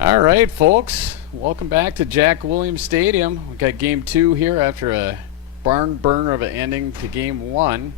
All right, folks. Welcome back to Jack Williams Stadium. We got game 2 here after a barn burner of an ending to game 1.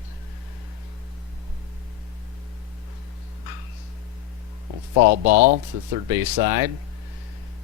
Foul ball to the third base side.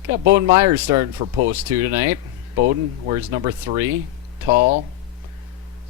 Got Bowden Meyer starting for post 2 tonight. Bowden wears number 3. Tall,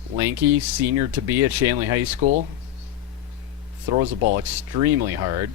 lanky, senior to be at Shanley High School. Throws the ball extremely hard.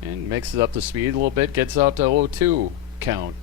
And mixes up the speed a little bit, gets out to 0-2 count.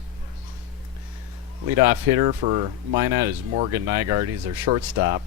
Leadoff hitter for Minot is Morgan Nygaard. He's their shortstop.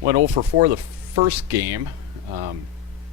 Went 0 for 4 the first game.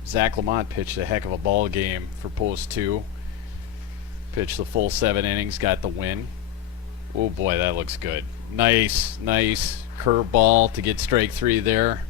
Zach Lamont pitched a heck of a ball game for post 2. Pitched the full 7 innings, got the win. Oh boy, that looks good. Nice curveball to get strike 3 there.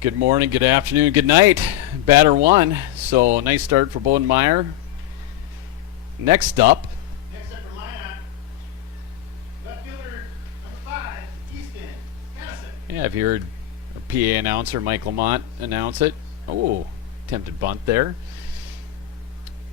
Good morning, good afternoon, good night. Batter 1. So nice start for Bowden Meyer. Next up for Minot, left fielder number 5, Easton, Madison. Yeah, I've heard our PA announcer Mike Lamont announce it. Oh, attempted bunt there.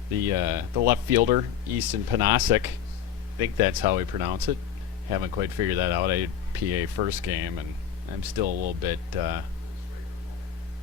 The left fielder, Easton Panasic. I think that's how we pronounce it. Haven't quite figured that out. I did PA first game, and I'm still a little bit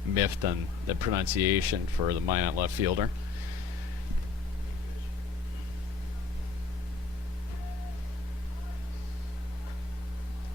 miffed on the pronunciation for the Minot left fielder.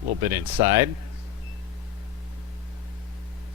A little bit inside.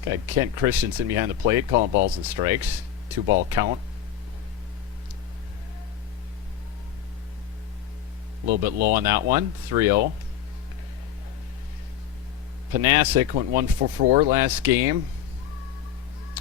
Got Kent Christensen behind the plate calling balls and strikes. 2-ball count. A little bit low on that one. 3-0. Panasic went 1 for 4 last game.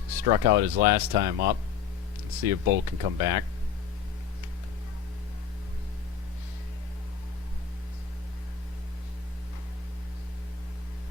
Struck out his last time up. Let's see if Bo can come back.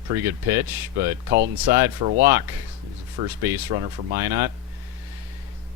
Pretty good pitch, but called inside for a walk. He's a first base runner for Minot.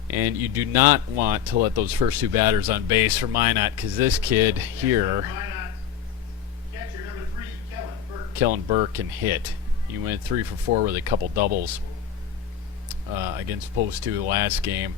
And you do not want to let those first 2 batters on base for Minot, because this kid here, Minot, catcher number 3, Kellen Burke, can hit. He went 3 for 4 with a couple doubles against post 2 the last game.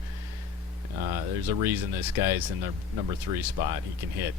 There's a reason this guy's in the number 3 spot. He can hit.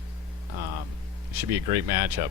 It should be a great matchup.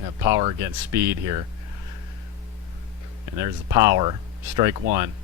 Have power against speed here. And there's the power. Strike 1.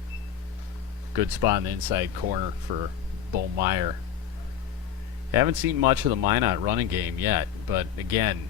Good spot in the inside corner for Bo Meyer. Haven't seen much of the Minot running game yet, but again,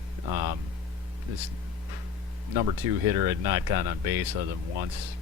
this number 2 hitter had not gotten on base other than once.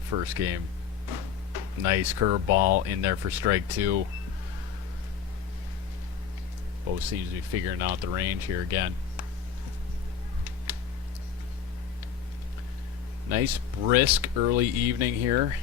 First game. Nice curveball in there for strike 2. Bo seems to be figuring out the range here again. Nice brisk early evening here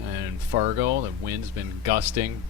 in Fargo. The wind's been gusting.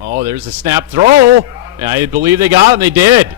Oh, there's a snap throw. I believe they got him. They did.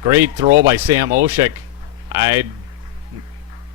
Great throw by Sam Oshik.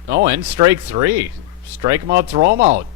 Oh, and strike 3. Strike him out, throw him out.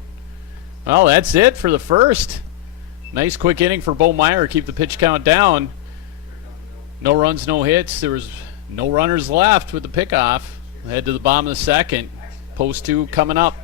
Well, that's it for the first. Nice quick inning for Bo Meyer. Keep the pitch count down. No runs, no hits. There was no runners left with the pickoff. Head to the bottom of the second. Post 2 coming up.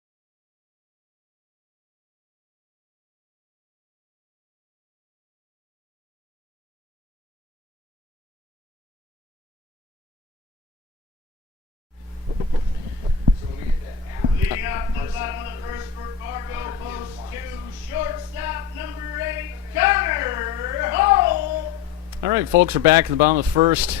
All right, folks, we're back at the bottom of the first.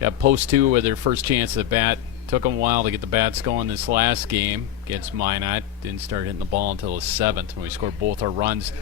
Got post 2 with their first chance at the bat. Took them a while to get the bats going this last game against Minot. Didn't start hitting the ball until the 7th when we scored both our runs.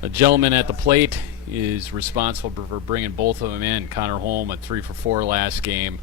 The gentleman at the plate is responsible for bringing both of them in. Connor Holm at 3 for 4 last game.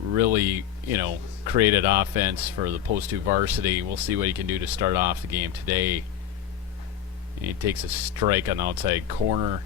Really, created offense for the post 2 varsity. We'll see what he can do to start off the game today. And he takes a strike on the outside corner.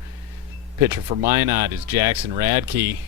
Pitcher for Minot is Jackson Radke.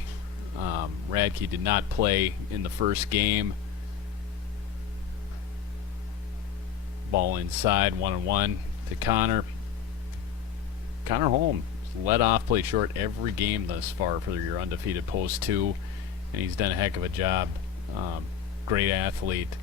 Radke did not play in the first game. Ball inside, 1-1 to Connor. Connor Holm led off, played short every game thus far for your undefeated post 2, and he's done a heck of a job. Great athlete.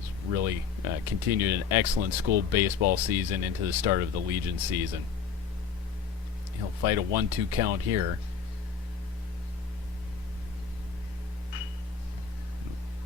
He's really continued an excellent school baseball season into the start of the Legion season. He'll fight a 1-2 count here.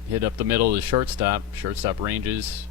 Hit up the middle of the shortstop. Shortstop ranges,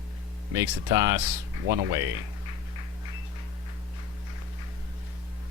makes the toss, 1 away.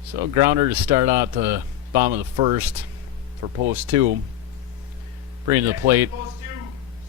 So grounder to start out the bottom of the first for post 2. Bring to the plate,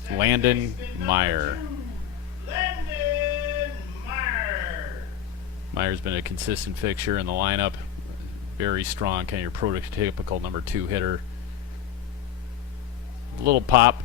Landon Meyer. Landon Meyer. Meyer's been a consistent fixture in the lineup. Very strong, kind of your prototypical number 2 hitter. A little pop.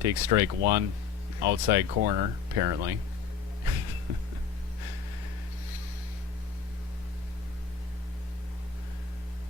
Takes strike 1, outside corner, apparently.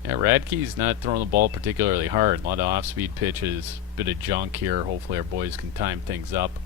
Yeah, Radke's not throwing the ball particularly hard. A lot of off-speed pitches, bit of junk here. Hopefully our boys can time things up.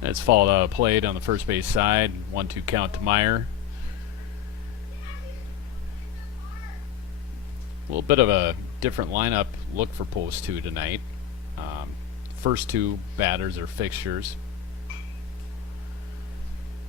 That's followed out of plate on the first base side. 1-2 count to Meyer. A little bit of a different lineup look for post 2 tonight. First 2 batters are fixtures.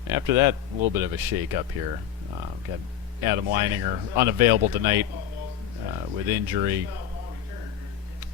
After that, a little bit of a shake-up here. Got Adam Leininger unavailable tonight with injury.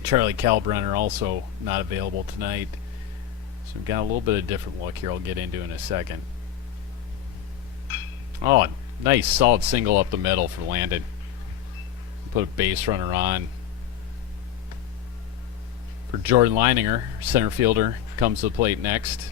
Charlie Kalbrunner also not available tonight. So we've got a little bit of different look here I'll get into in a second. Oh, a nice solid single up the middle for Landon. Put a base runner on. For Jordan Leininger, center fielder, comes to the plate next.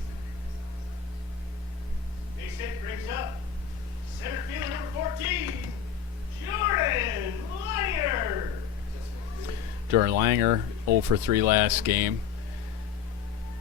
Base hit brings up center fielder number 14, Jordan Leininger. Jordan Leininger, 0 for 3 last game.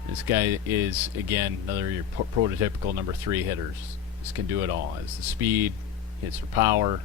This guy is, again, another of your prototypical number 3 hitters. This can do it all. Has the speed, hits for power,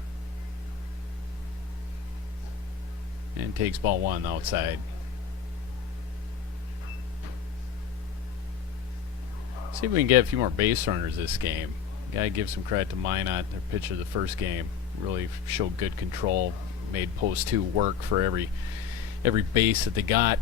and takes ball 1 outside. See if we can get a few more base runners this game. Gotta give some credit to Minot, their pitcher the first game. Really showed good control. Made post 2 work for every base that they got.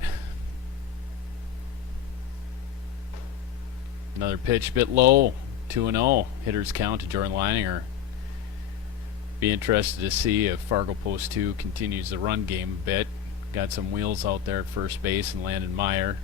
Another pitch, bit low. 2-0. Hitters count to Jordan Leininger. Be interested to see if Fargo post 2 continues the run game a bit. Got some wheels out there at first base and Landon Meyer.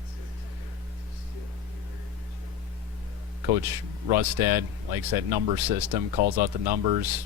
Coach Rustad likes that number system, calls out the numbers.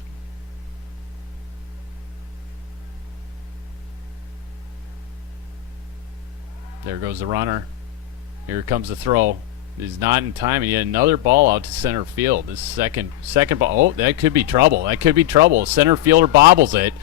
There goes the runner. Here comes the throw. He's not in time, and yet another ball out to center field. This second ball. Oh, that could be trouble. That could be trouble. Center fielder bobbles it.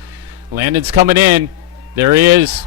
Landon's coming in. There he is.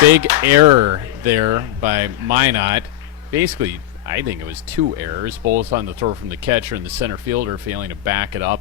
Big error there by Minot. Basically, I think it was 2 errors, both on the throw from the catcher and the center fielder failing to back it up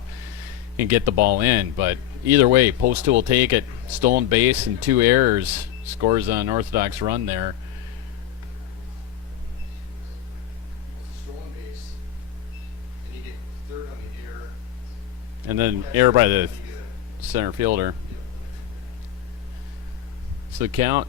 and get the ball in. But either way, post 2 will take it. Stolen base and 2 errors. Scores an unorthodox run there. And then error by the center fielder. So the count,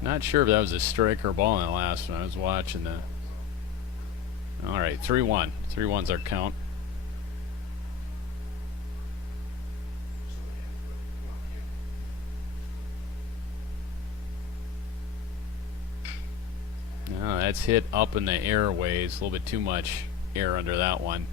not sure if that was a strike or a ball in the last one. I was watching the. All right, 3-1. 3-1's our count. Oh, that's hit up in the airways. A little bit too much air under that one.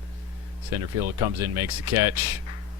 Center fielder comes in, makes the catch.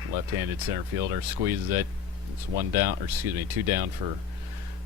Left-handed center fielder squeezes it. It's one down, or excuse me, two down for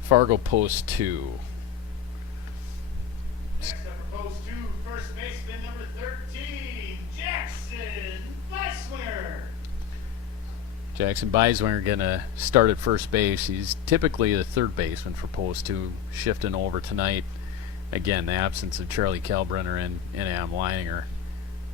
Fargo post 2. Next up for post 2, first baseman number 13, Jackson Weisswinger. Jackson Beiswinger gonna start at first base. He's typically the third baseman for post 2, shifting over tonight. Again, the absence of Charlie Kalbrenner and Adam Leininger.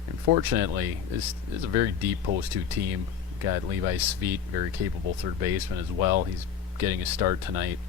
Unfortunately, this is a very deep post 2 team. Got Levi Sveet, very capable third baseman as well. He's getting a start tonight.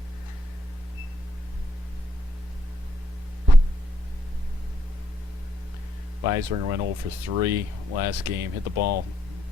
Beiswinger went 0 for 3 last game. Hit the ball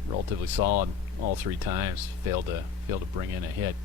relatively solid all 3 times. Failed to bring in a hit.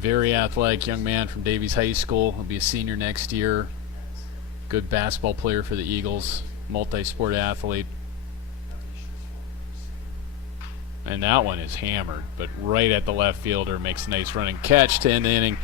Very athletic young man from Davies High School. He'll be a senior next year. Good basketball player for the Eagles. Multi-sport athlete. And that one is hammered, but right at the left fielder. Makes a nice running catch to end the inning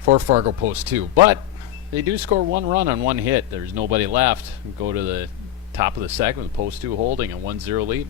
for Fargo post 2. But they do score 1 run on 1 hit. There's nobody left. Go to the top of the second with post 2 holding a 1-0 lead.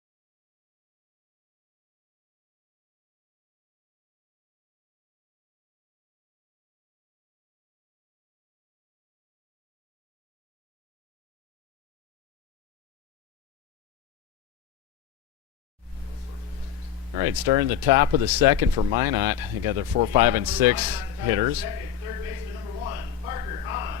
All right, starting the top of the second for Minot. They got their 4, 5, and 6 hitters. Third baseman number 1, Parker Hahn.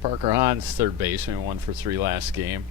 Parker Hahn's third baseman, 1 for 3 last game.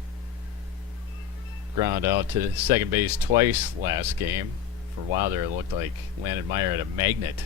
Ground out to second base twice last game. For a while there, it looked like Landon Meyer had a magnet.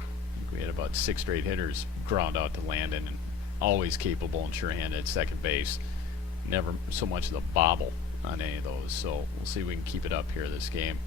I think we had about 6 straight hitters ground out to Landon, and always capable and sure-handed at second base. Never so much as a bobble on any of those. So we'll see if we can keep it up here this game.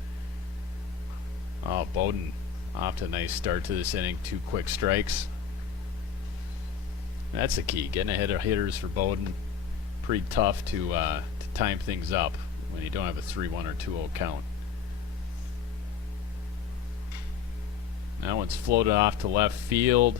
Oh, Bowden off to a nice start to this inning. 2 quick strikes. That's the key. Getting ahead of hitters for Bowden. Pretty tough to time things up when you don't have a 3-1 or 2-0 count. That one's floated off to left field.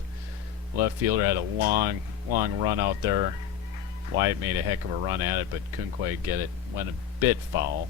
Left fielder had a long run out there. Wyatt made a heck of a run at it, but couldn't quite get it. Went a bit foul.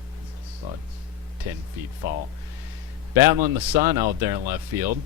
About 10 feet foul. Battling the sun out there in left field.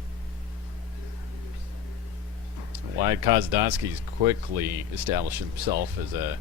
Wyatt Kozadowski's quickly established himself as a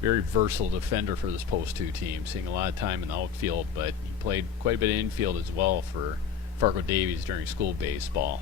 very versatile defender for this post 2 team, seeing a lot of time in the outfield, but he played quite a bit of infield as well for Fargo Davies during school baseball.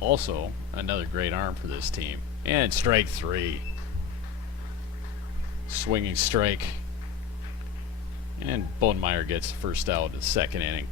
Also, another great arm for this team. And strike 3. Swinging strike. And Bonemeyer gets the first out in the second inning.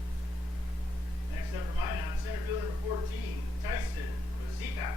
Next up for Minot, center fielder number 14, Tyson Rosika.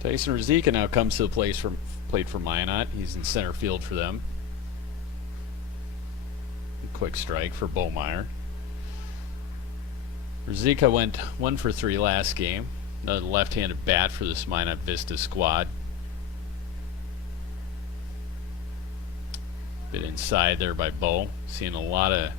Tyson Rosika now comes to the plate for Minot. He's in center field for them. Quick strike for Bonemeyer. Rosika went 1 for 3 last game. Another left-handed bat for this Minot Vista squad. Bit inside there by Bo. Seeing a lot of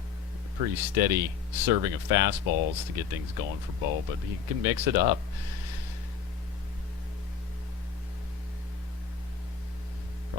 pretty steady serving of fastballs to get things going for Bo, but he can mix it up.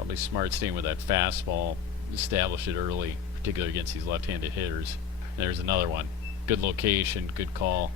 Probably smart staying with that fastball. Establish it early, particularly against these left-handed hitters. There's another one. Good location, good call.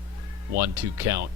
1-2 count.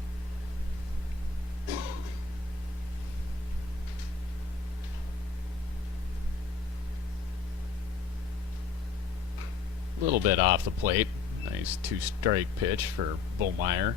A little bit off the plate. Nice 2-strike pitch for Meyer.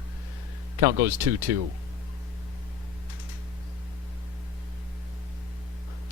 Count goes 2-2.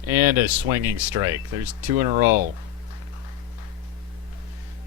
And a swinging strike. There's 2 in a row.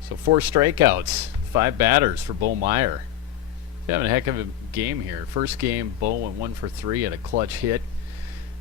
So 4 strikeouts, 5 batters for Meyer. He's having a heck of a game here. First game, Bo went 1 for 3 at a clutch hit.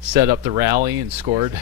Set up the rally and scored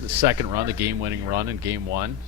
the second run, the game-winning run in game 1.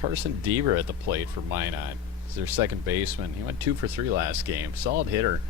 Carson Deaver at the plate for Minot. He's their second baseman. He went 2 for 3 last game. Solid hitter.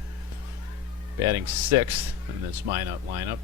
Batting 6th in this Minot lineup.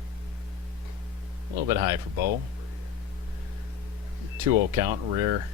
A little bit high for Bo. 2-0 count. Rare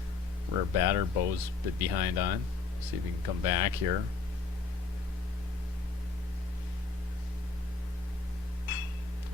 batter. Bo's a bit behind on. See if he can come back here.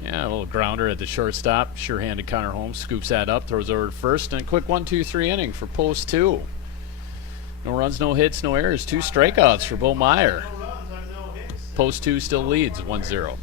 Yeah, a little grounder at the shortstop. Sure-handed Connor Holmes scoops that up, throws over to first, and a quick 1-2-3 inning for post 2. No runs, no hits, no errors. 2 strikeouts for Meyer. Post 2 still leads 1-0.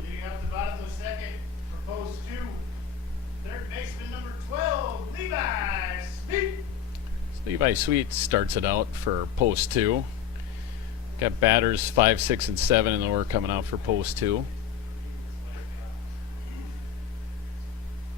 Leading up the bottom of the second for post 2. Third baseman number 12, Levi Sweet. Levi Sweet starts it out for post 2. Got batters 5, 6, and 7 in the order coming out for post 2.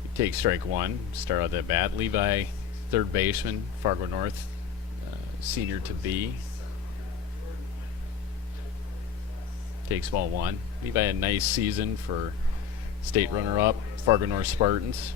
He takes strike 1. Start out that bat. Levi, third baseman, Fargo North, senior to be. Takes ball 1. Levi had a nice season for state runner-up, Fargo North Spartans.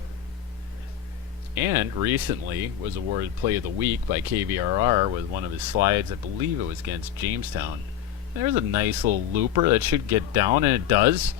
And recently was awarded Play of the Week by KVRR with one of his slides. I believe it was against Jamestown. There's a nice little looper that should get down, and it does.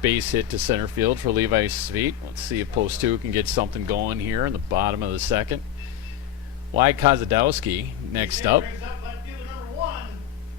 Base hit to center field for Levi Sweet. Let's see if post 2 can get something going here in the bottom of the second. Wyatt Kozadowski next up. Brings up left fielder number 1,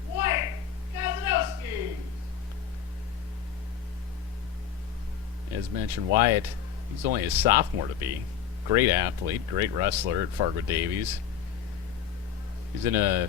Wyatt Kozadowski. As mentioned, Wyatt, he's only a sophomore to be. Great athlete, great wrestler at Fargo Davies. He's in a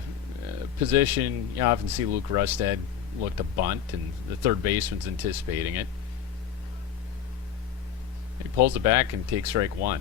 position you often see Luke Rustad look to bunt, and the third baseman's anticipating it. He pulls it back and takes strike 1.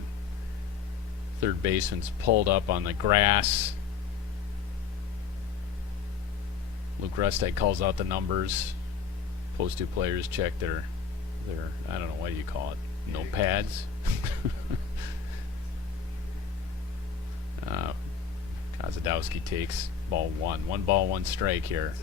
Third baseman's pulled up on the grass. Luke Rustad calls out the numbers. Post 2 players check their I don't know, what do you call it, notepads. Kozadowski takes ball 1. 1 ball, 1 strike here.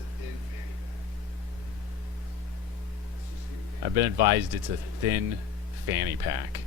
I've been advised it's a thin fanny pack.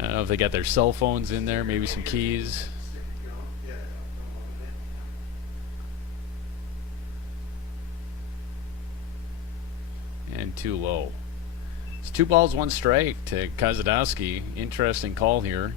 I don't know if they got their cell phones in there, maybe some keys. And too low. It's 2 balls, 1 strike to Kozadowski. Interesting call here.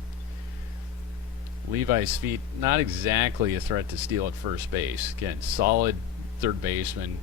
Levi's feet, not exactly a threat to steal at first base. Again, solid third baseman,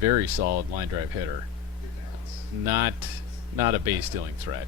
very solid line drive hitter. Not a base stealing threat.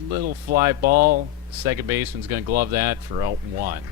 Little fly ball. Second baseman's going to glove that for out 1.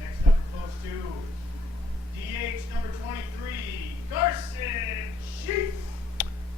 Next up for post 2, DH number 23, Carson Sheik.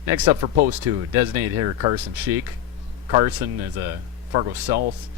Next up for post 2, designated hitter Carson Sheik. Carson is a Fargo South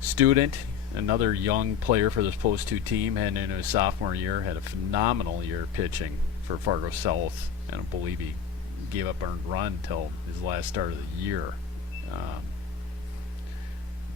student, another young player for this post 2 team, heading into his sophomore year. Had a phenomenal year pitching for Fargo South. I don't believe he gave up earned run until his last start of the year.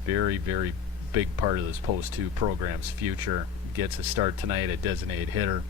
Very, very big part of this post 2 program's future. Gets a start tonight at designated hitter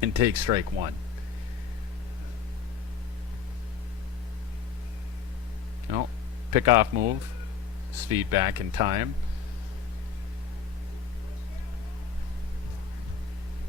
and takes strike 1. Oh, pick-off move. His feet back in time.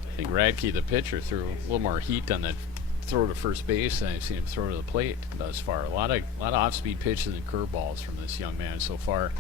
I think Radke, the pitcher, threw a little more heat on that throw to first base than I've seen him throw to the plate thus far. A lot of off-speed pitches and curveballs from this young man so far.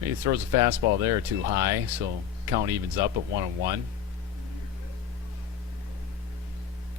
He throws a fastball there too high, so count evens up at 1-1.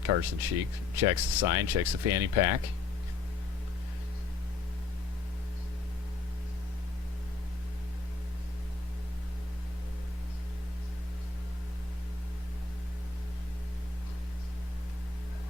Carson Sheik checks the sign, checks the fanny pack.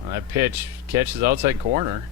That pitch catches outside corner.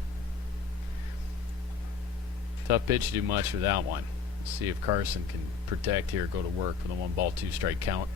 Tough pitch to do much with that one. Let's see if Carson can protect here, go to work with a 1 ball, 2 strike count.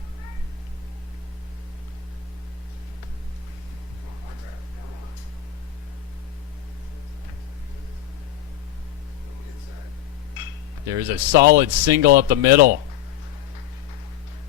There's a solid single up the middle.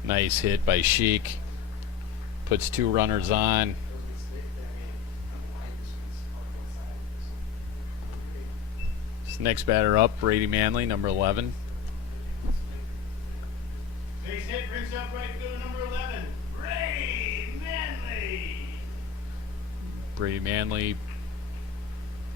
Nice hit by Sheik. Puts 2 runners on. Next batter up, Brady Manley, number 11. Base hit brings up right fielder number 11, Ray Manley. Brady Manley,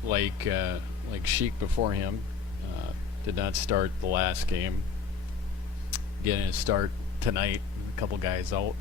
like Sheik before him, did not start the last game. Getting a start tonight, a couple guys out.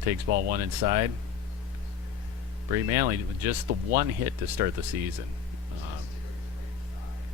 Takes ball 1 inside. Brady Manley with just the 1 hit to start the season.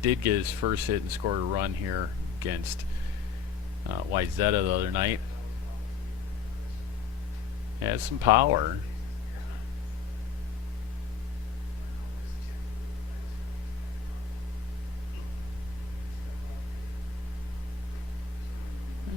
Did get his first hit and scored a run here against Wyzetta the other night. Has some power.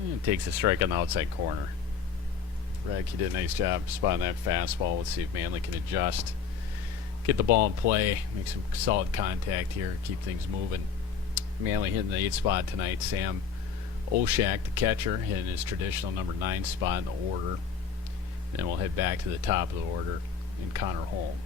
And takes a strike on the outside corner. Radke did a nice job spotting that fastball. Let's see if Manley can adjust. Get the ball in play. Make some solid contact here. Keep things moving. Manley hitting the 8th spot tonight. Sam Oshak, the catcher, hitting his traditional number 9 spot in the order. Then we'll head back to the top of the order in Connor Holm.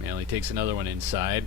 Manley takes another one inside.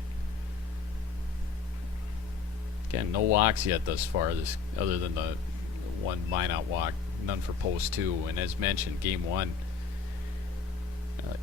Again, no walks yet thus far, this other than the 1 Minot walk, none for post 2. And as mentioned, game 1,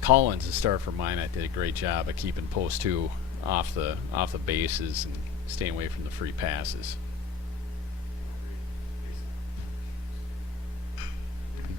Collins, the star for Minot, did a great job of keeping post 2 off the bases and staying away from the free passes.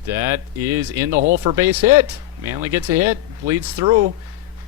That is in the hole for base hit. Manley gets a hit, bleeds through.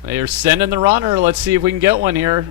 They're sending the runner. Let's see if we can get one here.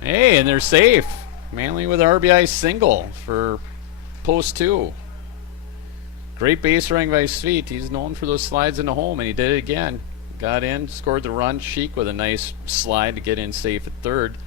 Hey, and they're safe. Manley with an RBI single for post 2. Great base running by his feet. He's known for those slides into home, and he did it again. Got in, scored the run. Sheik with a nice slide to get in safe at third.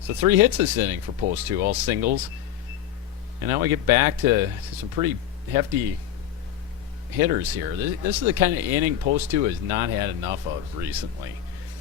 So 3 hits this inning for post 2, all singles. And now we get back to some pretty hefty hitters here. This is the kind of inning post 2 has not had enough of recently.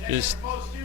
Just Post 2,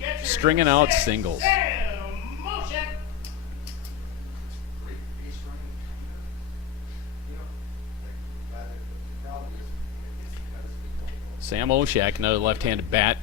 Catcher stringing number out 6, singles. Sam Moshek. Great base running. You know, like, the problem is because we don't know. Sam Oshak, another left-handed bat.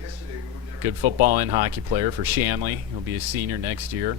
Yesterday we were never. Good football and hockey player for Shanley. He'll be a senior next year.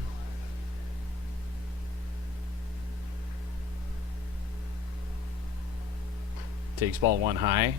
Takes ball one high.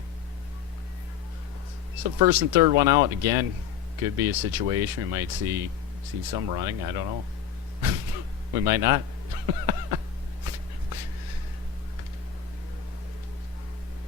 So first and third one out again. Could be a situation we might see some running. I don't know. We might not.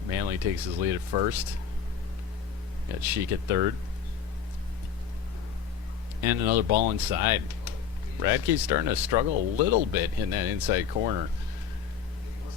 Manley takes his lead at first. Got Sheik at third. And another ball inside. Radke's starting to struggle a little bit in that inside corner.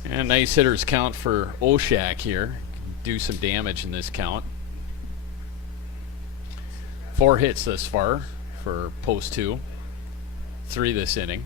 And nice hitters count for Oshak here. Do some damage in this count. 4 hits thus far for post 2. 3 this inning.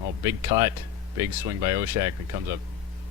Oh, big cut. Big swing by Oshak, but comes up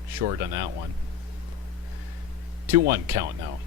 short on that one. 2-1 count now.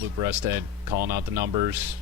Luke Rusted calling out the numbers.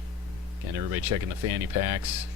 Again, everybody checking the fanny packs.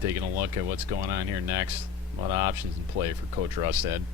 Taking a look at what's going on here next. A lot of options in play for Coach Rusted.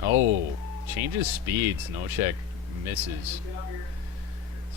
Oh, changes speeds. Oshak misses.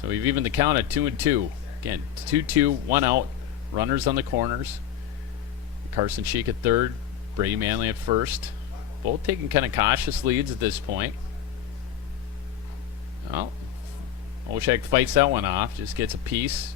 So we've evened the count at 2-2. Again, 2-2, 1 out. Runners on the corners. Carson Sheik at third. Brady Manley at first. Both taking kind of cautious leads at this point. Well, Oshak fights that one off. Just gets a piece.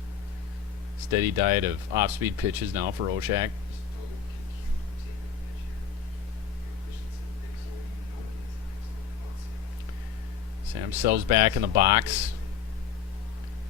Steady diet of off-speed pitches now for Oshak. Sam sells back in the box.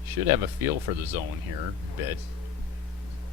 Should have a feel for the zone here a bit.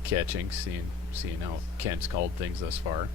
Catching, seeing how Kent's called things thus far.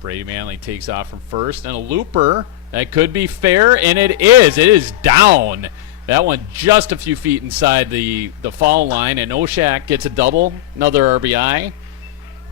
Brady Manley takes off from first, and a looper. That could be fair, and it is. It is down. That one just a few feet inside the foul line, and Oshak gets a double, another RBI,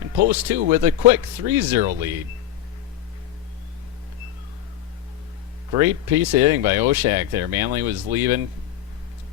and post 2 with a quick 3-0 lead. Great piece of hitting by Oshak there. Manley was leaving,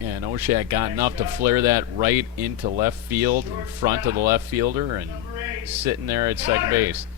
and Oshak got enough to flare that right into left field, in front of the left fielder, and sitting there at second base.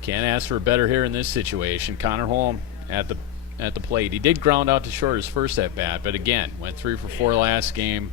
Can't ask for a better here in this situation. Connor Holm at the plate. He did ground out to short his first at bat, but again went 3 for 4 last game.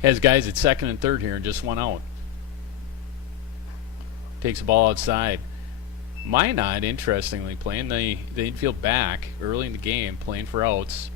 Has guys at second and third here and just 1 out. Takes the ball outside. Minot, interestingly, playing the infield back early in the game, playing for outs.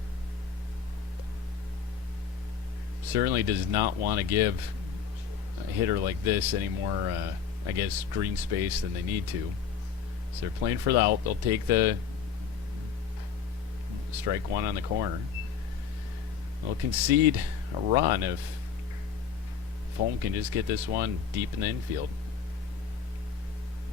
Certainly does not want to give a hitter like this any more, I guess, green space than they need to. So they're playing for the out. They'll take the strike one on the corner. They'll concede a run if Foam can just get this one deep in the infield.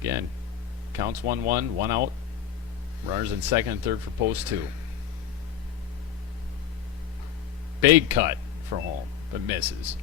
Again, counts 1-1, 1 out. Runners in second and third for post 2. Big cut for Holm, but misses.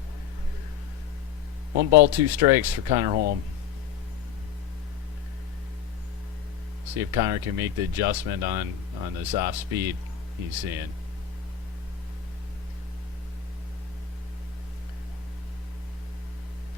1 ball, 2 strikes for Connor Holm. See if Connor can make the adjustment on this off speed he's seeing.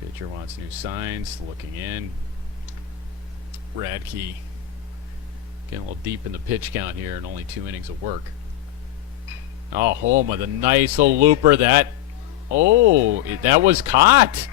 Pitcher wants new signs, looking in. Radke getting a little deep in the pitch count here and only 2 innings of work. Oh, Holm with a nice little looper. That was caught.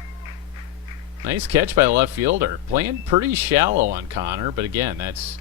Nice catch by the left fielder. Playing pretty shallow on Connor, but again, that's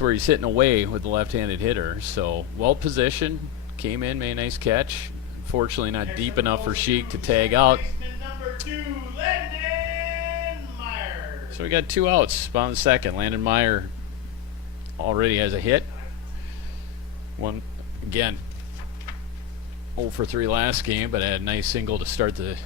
where he's hitting away with the left-handed hitter. So well positioned, came in, made a nice catch. Unfortunately, not deep enough for Sheik to tag out. So we got 2 outs on the second. Landon Meyer already has a hit. One again, 0 for 3 last game, but had a nice single to start the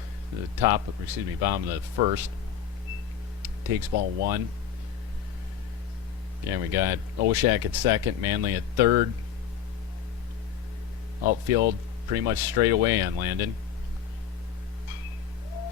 bottom of the first. Takes ball 1. Again, we got Oshak at second, Manley at third. Outfield pretty much straight away on Landon.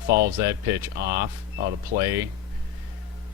Fouls that pitch off, out of play.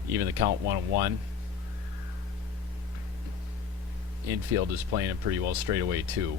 Even the count 1-1. Infield is playing it pretty well straight away too.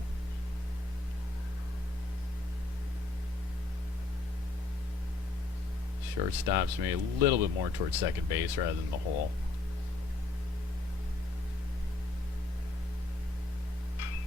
Shortstop's maybe a little bit more towards second base rather than the hole.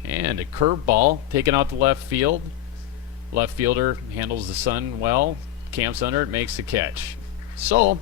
And a curveball taken out to left field. Left fielder handles the sun well, camps under it, makes the catch. So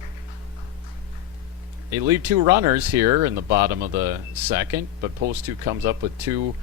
they leave 2 runners here in the bottom of the second, but post 2 comes up with 2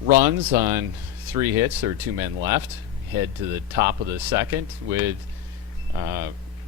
runs on 3 hits. There are 2 men left. Head to the top of the second with,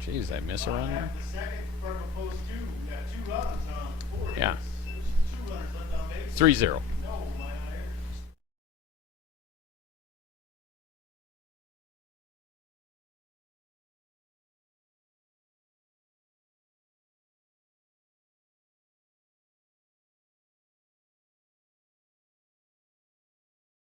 geez, I miss a run there? The second for post 2, we got 2 runs on 4 hits. Yeah. There's 2 runners left on base. 3-0. No, Meyer.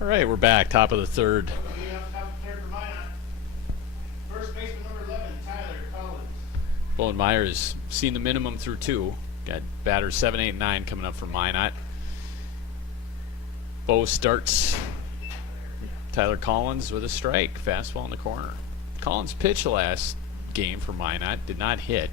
All right, we're back. Top of the third. Leading up top of the third for Minot. First baseman number 11, Tyler Collins. Bowen Meyer's seen the minimum through 2. Got batters 7, 8, 9 coming up for Minot. Bo starts. Tyler Collins with a strike. Fastball in the corner. Collins pitched the last game for Minot. Did not hit.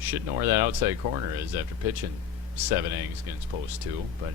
Should know where that outside corner is after pitching 7 innings against post 2. But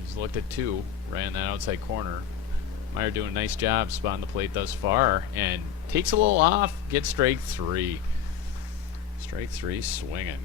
he's looked at 2. Ran that outside corner. Meyer doing a nice job spotting the plate thus far. And takes a little off. Gets strike 3. Strike 3 swinging.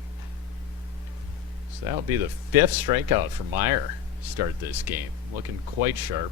So that'll be the 5th strikeout for Meyer to start this game. Looking quite sharp.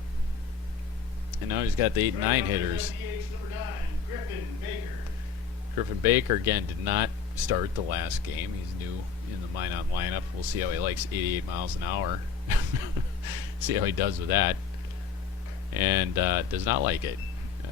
And now he's got the 8 and 9 hitters. DH number 9, Griffin Baker. Griffin Baker, again, did not start the last game. He's new in the Minot lineup. We'll see how he likes 88 miles an hour. See how he does with that. And does not like it.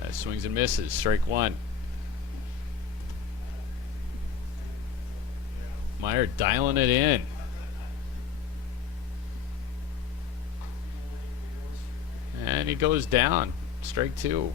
Swings and misses. Strike 1. Meyer dialing it in. And he goes down. Strike 2.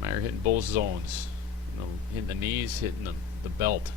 Meyer hitting both zones. You know, hitting the knees, hitting the belt.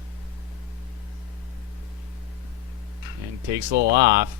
And takes a little off.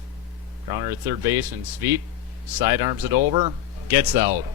Grounder at third baseman. Sveet sidearms it over. Gets out.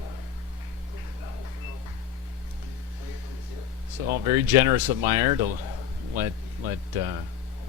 So very generous of Meyer to let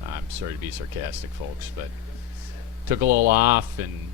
I'm sorry to be sarcastic, folks, but took a little off, and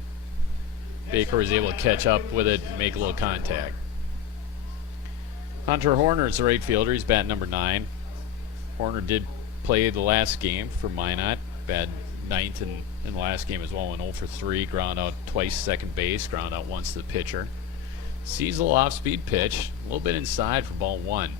Baker was able to catch up with it and make a little contact. Hunter Horner is the right fielder. He's bat number 9. Horner did play the last game for Minot. Bad 9th in the last game as well. Went 0 for 3. Ground out twice second base. Ground out once to the pitcher. Sees a little off-speed pitch. A little bit inside for ball 1.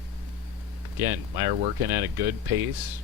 Again, Meyer working at a good pace.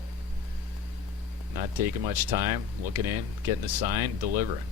Not taking much time. Looking in, getting the sign, delivering.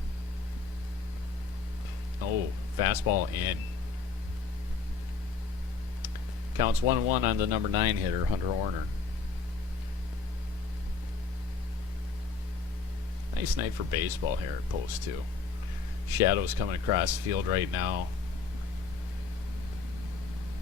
Oh, fastball in. Counts 1-1 on the number 9 hitter, Hunter Horner. Nice night for baseball here at Post 2. Shadows coming across the field right now.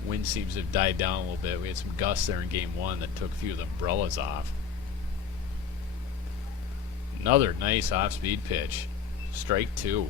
Wind seems to have died down a little bit. We had some gusts there in game 1 that took a few of the umbrellas off. Another nice off-speed pitch. Strike 2.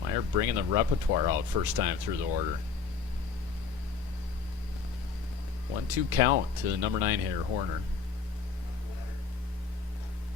Meyer bringing the repertoire out first time through the order. 1-2 count to the number 9 hitter, Horner.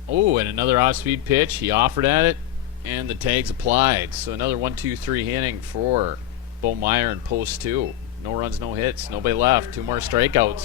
Oh, and another off-speed pitch. He offered at it, and the tag's applied. So another 1-2-3 inning for Bo Meyer in Post 2. No runs, no hits. Nobody left. 2 more strikeouts.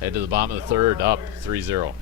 Head to the bottom of the third, up 3-0.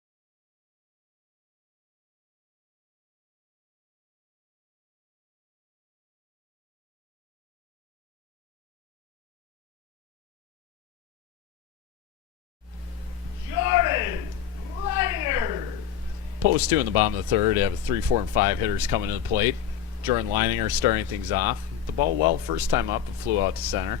Post 2 in the bottom of the third. They have 3, 4, and 5 hitters coming to the plate. Jordan Leininger starting things off. The ball well first time up. It flew out to center.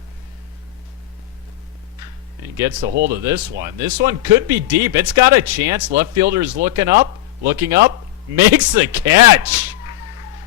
And he gets a hold of this one. This one could be deep. It's got a chance. Left fielder's looking up, makes the catch.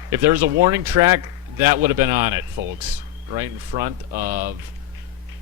If there was a warning track, that would have been on it, folks. Right in front of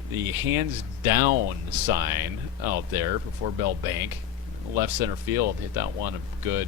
the hands down sign out there before Bell Bank. Left center field, hit that one a good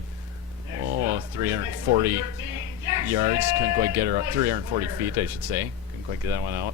340 yards. Couldn't quite get her up. 340 feet, I should say. Couldn't quite get that one out.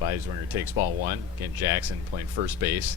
Beiswinger takes ball 1. Again, Jackson playing first base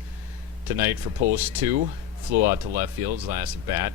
tonight for Post 2. Flew out to left field his last at bat.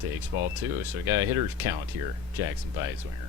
Takes ball 2, so we got a hitter's count here. Jackson Beiswinger.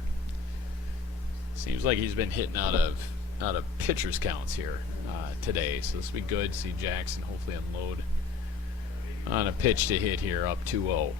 Seems like he's been hitting out of pitcher's counts here today, so this will be good to see Jackson hopefully unload on a pitch to hit here, up 2-0.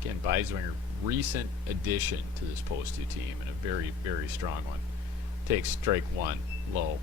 Again, Beiswinger, recent addition to this Post 2 team, and a very, very strong one. Takes strike 1, low.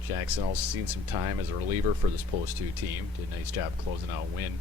Jackson also seen some time as a reliever for this Post 2 team. Did a nice job closing out a win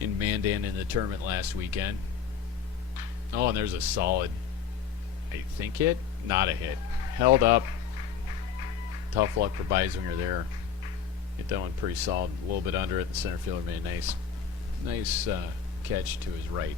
in Mandan in the tournament last weekend. Oh, and there's a solid, I think, hit? Not a hit. Held up. Tough luck for Beiswinger there. Get that one pretty solid. A little bit under it. The center fielder made a nice catch to his right.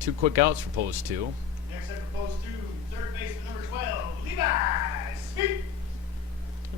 2 quick outs for Post 2. Next up for Post 2, third baseman number 12, Levi Speed.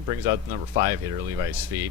Brings out the number 5 hitter, Levi Sveet.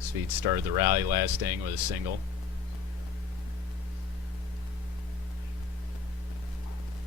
Sveet started the rally last inning with a single.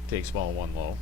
Takes ball 1 low.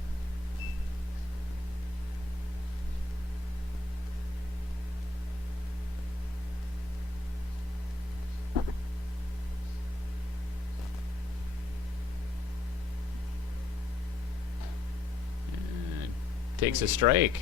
And takes a strike.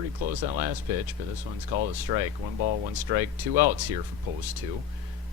pretty close that last pitch, but this one's called a strike. 1 ball, 1 strike, 2 outs here for post 2.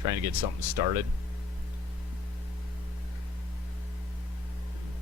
Trying to get something started.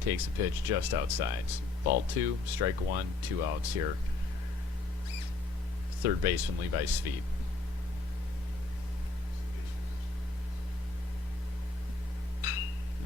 Takes the pitch just outside. Ball 2, strike 1, 2 outs here. Third baseman Levi Sveit.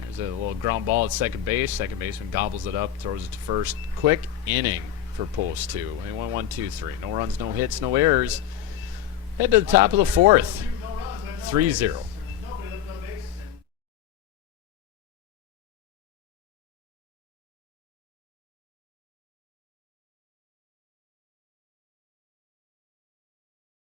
There's a little ground ball at second base. Second baseman gobbles it up, throws it to first. Quick inning for post 2. And 1, 1, 2, 3. No runs, no hits, no errors. Head to the top of the 4th. 3-0. Nobody left on base. And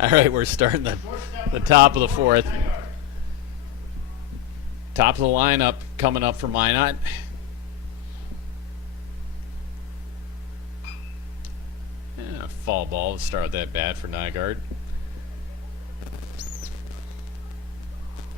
All right, we're starting the top of the 4th. Top of the lineup coming up for Minot. Yeah, fall ball to start that bat for Nygaard.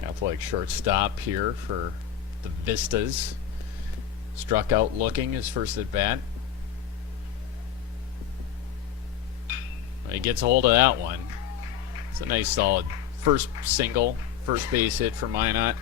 Athletic shortstop here for the Vistas. Struck out looking his first at bat. He gets a hold of that one. It's a nice solid first single, first base hit for Minot.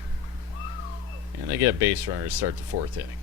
And they get a base runner to start the 4th inning.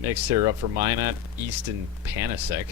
Next hitter up for Minot, Easton Panasek.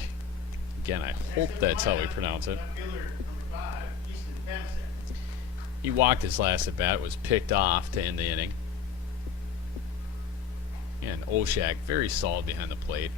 Again, I hope that's how we pronounce it. fielder number 5, Easton Panasek. He walked his last at bat, was picked off to end the inning. And Oshak, very solid behind the plate.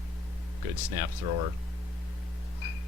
Good snap thrower.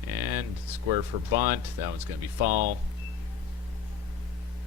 And square for bunt. That one's going to be foul.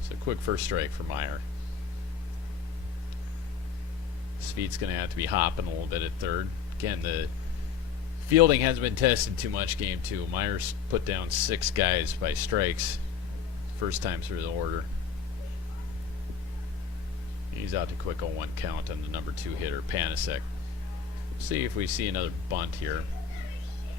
So quick first strike for Meyer. Sveit's going to have to be hopping a little bit at third. Again, the fielding hasn't been tested too much game 2. Meyer's put down 6 guys by strikes. First time through the order. He's out to quick 0-1 count on the number 2 hitter, Panasek. See if we see another bunt here.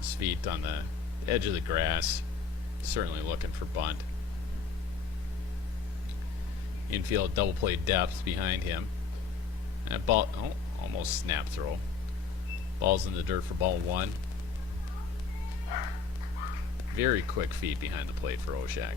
Sveit on the edge of the grass. Certainly looking for bunt. Infield double play depth behind him. That ball, oh, almost snap throw. Ball's in the dirt for ball 1. Very quick feet behind the plate for Oshak.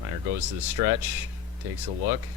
Meyer goes to the stretch, takes a look.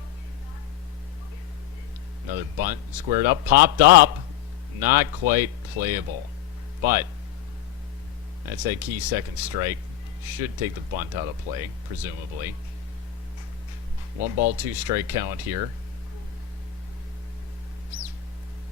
Another bunt, squared up, popped up. Not quite playable, but that's that key second strike. Should take the bunt out of play, presumably. 1 ball, 2 strike count here.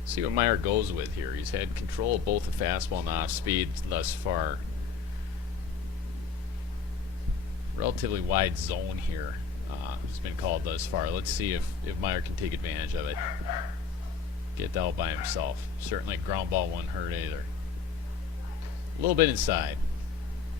See what Meyer goes with here. He's had control of both the fastball and off speed thus far. Relatively wide zone here has been called thus far. Let's see if Meyer can take advantage of it. Get that out by himself. Certainly ground ball won't hurt either. A little bit inside.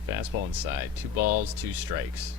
Fastball inside. 2 balls, 2 strikes.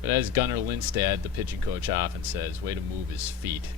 But as Gunnar Lindstad, the pitching coach, often says, way to move his feet.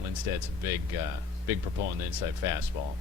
Lindstedt's a big proponent of the inside fastball.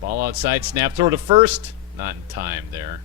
Ball outside, snap throw to first. Not in time there.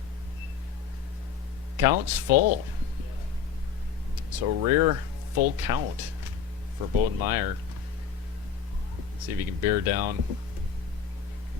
Counts full. So rare full count for Bowden Meyer. See if he can bear down,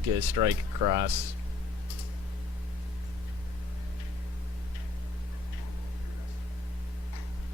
get a strike across.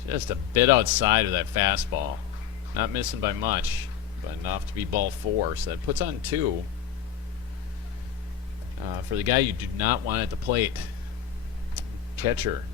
Just a bit outside of that fastball. Not missing by much, but enough to be ball 4. So that puts on 2. For the guy you do not want at the plate, catcher,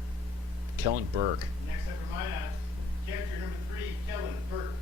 Kellen Burke. Next up for Minot, catcher number 3, Kellen Burke.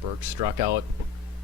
Burke struck out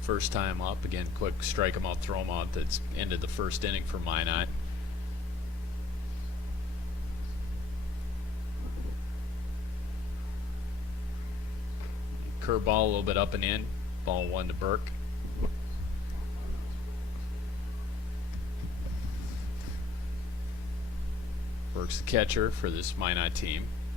first time up. Again, quick strike him out, throw him out. That's ended the first inning for Minot. Curveball a little bit up and in. Ball 1 to Burke. Burke's the catcher for this Minot team.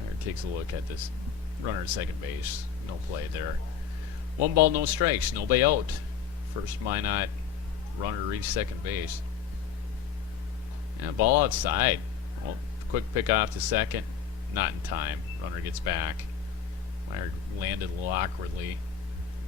There, takes a look at this runner at second base. No play there. 1 ball, no strikes. Nobody out. First Minot runner to reach second base. And ball outside. Well, quick pick off to second. Not in time. Runner gets back. Meyer landed a little awkwardly.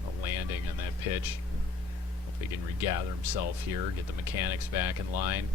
A landing on that pitch. Hope he can regather himself here. Get the mechanics back in line.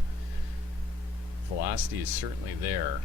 Velocity is certainly there.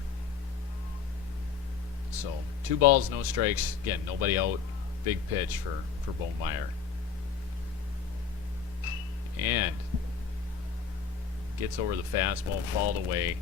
So 2 balls, no strikes. Again, nobody out. Big pitch for Bo Meyer. And gets over the fastball, fouled away.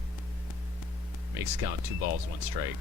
Makes the count 2 balls, 1 strike.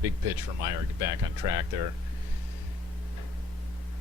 Big pitch for Meyer to get back on track there.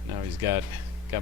Now he's got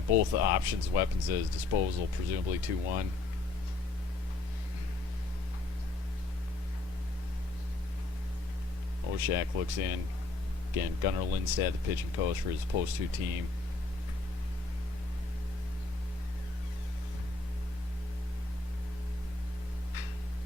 both options, weapons at his disposal, presumably 2-1. Oshak looks in. Again, Gunnar Lindstedt, the pitching coach for his post 2 team.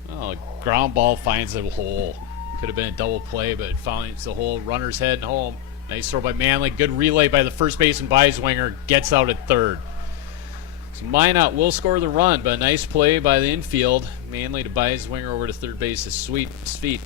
Oh, ground ball finds a hole. Could have been a double play, but it finds the hole. Runner's heading home. Nice throw by Manley. Good relay by the first baseman, Beiswinger. Gets out at third. So Minot will score the run, but a nice play by the infield. Manley to Beiswinger over to third base. His feet,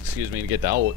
to get the out.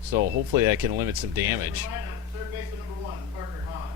So hopefully that can limit some damage. Minot, third baseman number 1, Parker Hahn.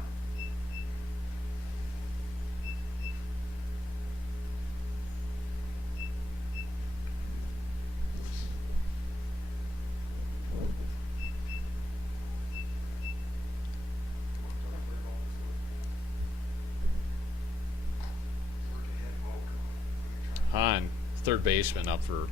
Hahn, third baseman up for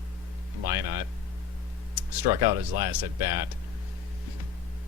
Minot. Struck out his last at bat.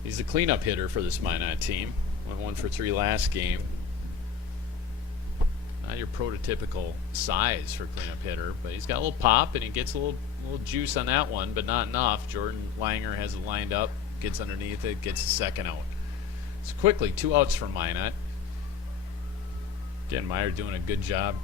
He's the cleanup hitter for this Minot team. Went 1 for 3 last game. Not your prototypical size for cleanup hitter, but he's got a little pop and he gets a little juice on that one, but not enough. Jordan Langer has it lined up, gets underneath it, gets the second out. So quickly, 2 outs for Minot. Again, Meyer doing a good job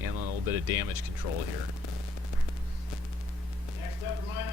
handling a little bit of damage control here. Next up for Minot,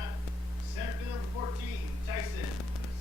center fielder number 14, Tyson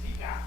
Zika.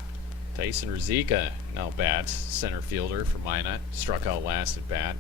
Tyson Rizika now bats, center fielder for Minot. Struck out last at bat.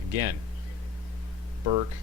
Again, Burke,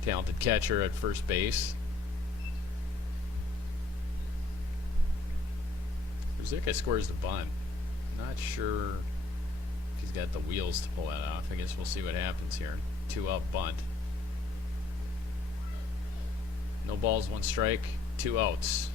talented catcher at first base. Rizika scores the bunt. Not sure if he's got the wheels to pull that off. I guess we'll see what happens here. 2 out bunt. No balls, 1 strike, 2 outs.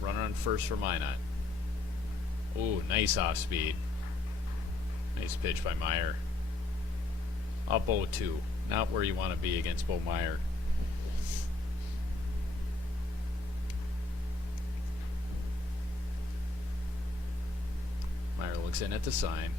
Runner on first for Minot. Ooh, nice off speed. Nice pitch by Meyer. Up 0-2. Not where you want to be against Bo Meyer. Meyer looks in at the sign.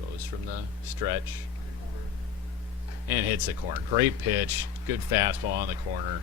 Goes from the stretch. And hits the corner. Great pitch. Good fastball on the corner.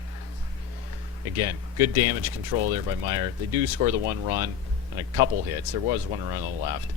Again, good damage control there by Meyer. They do score the 1 run and a couple hits. There was 1 run on the left.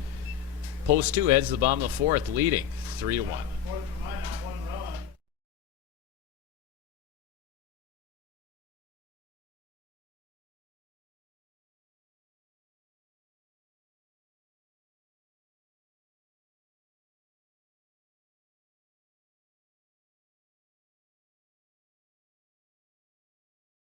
Post 2 heads to the bottom of the 4th, leading 3-1. Fourth for Minot, 1 run.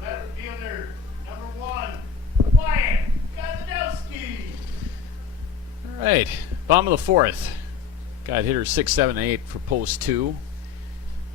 Left fielder, number 1, Wyatt Kozadowski. All right, bottom of the 4th. Got hitter 6, 7, 8 for post 2.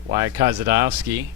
Wyatt Kozadowski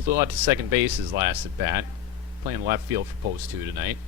flew out to second base his last at bat. Playing left field for post 2 tonight.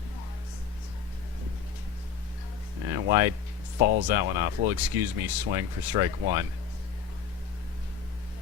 And Wyatt falls that one off. Well, excuse me, swing for strike 1.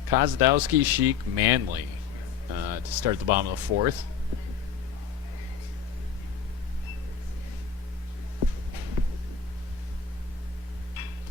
Kozadowski, Sheik, Manley to start the bottom of the 4th.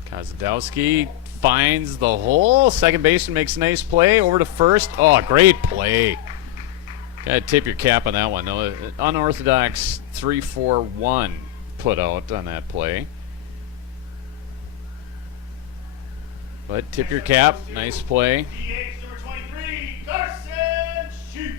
Kozadowski finds the hole. Second baseman makes a nice play. Over to first. Oh, great play. Gotta tip your cap on that one. No, unorthodox 3-4-1 put out on that play. But tip your cap. Nice play. DH number 23, Carson Sheep.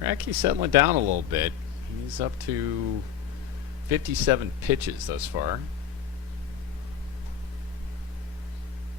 Racky's settling down a little bit. He's up to 57 pitches thus far.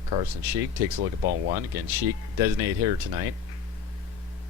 Carson Sheik takes a look at ball 1. Again, Sheik, designated hitter tonight.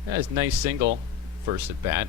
Has a nice single first at bat.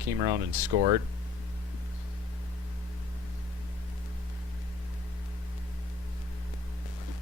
Came around and scored.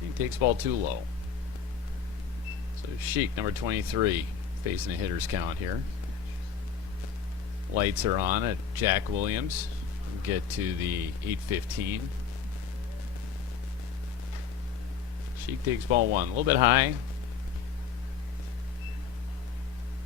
He takes ball 2 low. So Sheik, number 23, facing a hitter's count here. Lights are on at Jack Williams. We'll get to the 8:15. Sheik takes ball 1, a little bit high.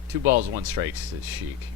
2 balls, 1 strike, says Sheik.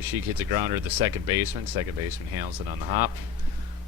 Sheik hits a grounder at the second baseman. Second baseman handles it on the hop.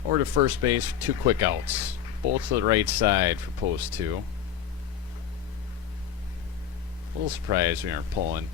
Or to first base for 2 quick outs. Both to the right side for post 2. A little surprised we aren't pulling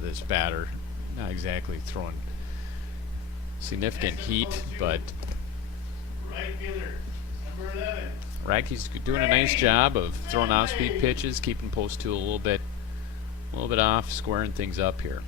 this batter. Not exactly throwing significant heat, but Right fielder, number 11. Racky's doing a nice job of throwing off-speed pitches, keeping post 2 a little bit off, squaring things up here.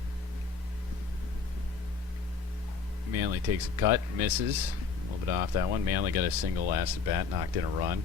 Manley takes a cut, misses. A little bit off that one. Manley got a single last at bat, knocked in a run.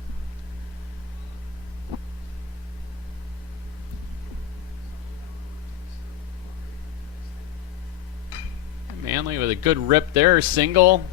Manley with a good rip there, single.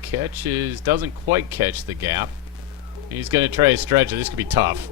Catches, doesn't quite catch the gap. He's going to try to stretch it. This could be tough.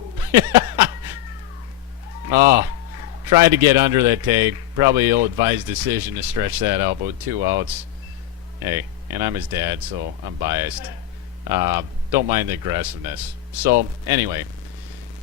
Oh, tried to get under that tag. Probably ill-advised decision to stretch that out, but with 2 outs. Hey, and I'm his dad, so I'm biased. Don't mind the aggressiveness. So, anyway,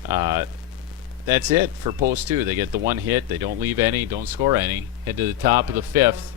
That's it for post 2. They get the one hit. They don't leave any. Don't score any. Head to the top of the 5th.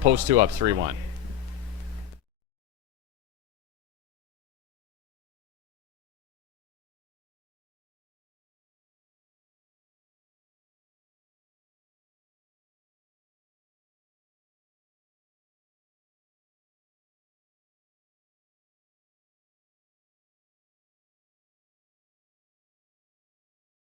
Post 2 up 3-1.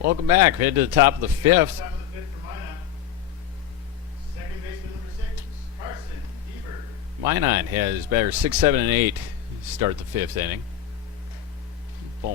Welcome back. Head to the top of the 5th. Top of the 5th for Minot. Second baseman number 6, Carson Deaver. Minot has batters 6, 7, and 8 start the 5th inning.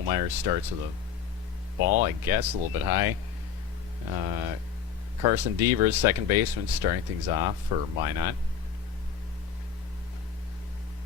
Meyer starts with a ball, I guess, a little bit high. Carson Deaver, second baseman, starting things off for Minot.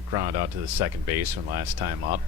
Ground out to the second baseman last time up.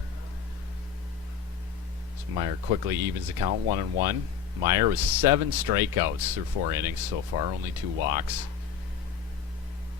So Meyer quickly evens the count, 1-1. Meyer with 7 strikeouts through 4 innings so far, only 2 walks.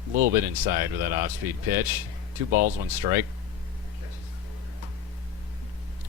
A little bit inside with that off-speed pitch. 2 balls, 1 strike.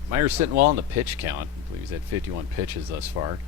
Meyer's sitting well on the pitch count. I believe he's had 51 pitches thus far.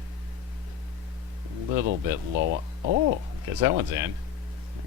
A little bit low. Oh, guess that one's in.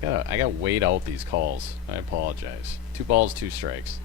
I gotta wait out these calls. I apologize. 2 balls, 2 strikes.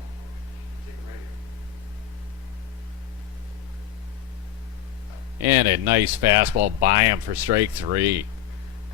And a nice fastball by him for strike 3.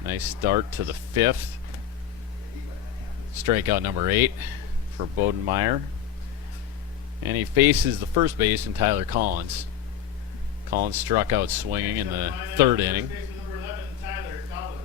Nice start to the 5th. Strikeout number 8 for Meyer. And he faces the first baseman, Tyler Collins. Collins struck out swinging in the 3rd inning. First baseman number 11, Tyler Collins.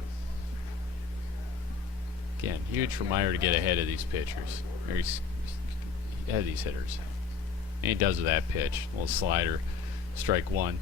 Again, huge for Meyer to get ahead of these pitchers. Or he's ahead of these hitters. And he does with that pitch. A little slider. Strike 1.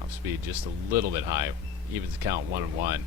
Off speed just a little bit high. Evens the count, 1-1.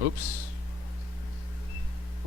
Oops.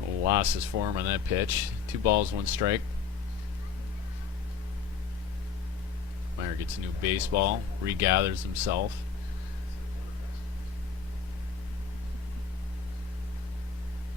Lost his form on that pitch. 2 balls, 1 strike. Meyer gets a new baseball, regathers himself.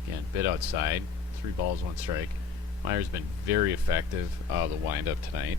Again, bit outside. 3 balls, 1 strike. Meyer's been very effective out of the windup tonight.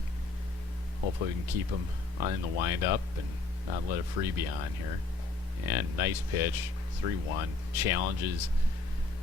Hopefully we can keep him in the windup and not let a freebie on here. And nice pitch, 3-1. Challenges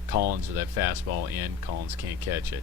Collins with that fastball in. Collins can't catch it.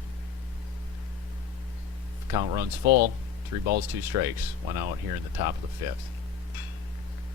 Count runs full. 3 balls, 2 strikes. 1 out here in the top of the 5th.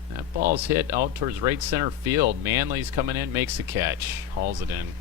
That ball's hit out towards right center field. Manley's coming in, makes the catch. Hauls it in.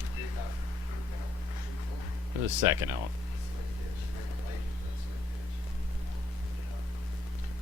For the 2nd out.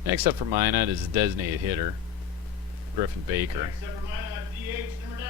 Next up for Minot is the designated hitter, Griffin Baker. Next up for Minot, DH number 9,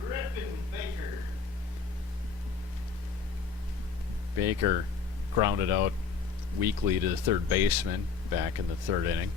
Griffin Baker. Baker grounded out weakly to the third baseman back in the third inning.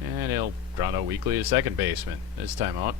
And he'll ground out weakly to second baseman this time out.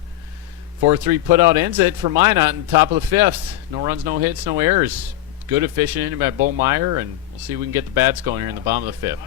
4-3 putout ends it for Minot in the top of the fifth. No runs, no hits, no errors. Good efficient inning by Bo Meyer, and we'll see if we can get the bats going here in the bottom of the fifth.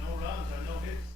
No runs on no hits.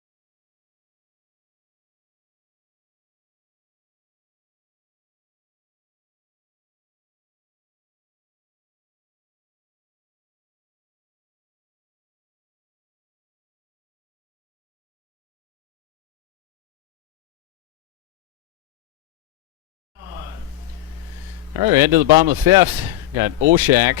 All right, we head to the bottom of the fifth. Got Oshak,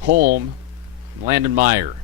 Holm, and Landon Meyer.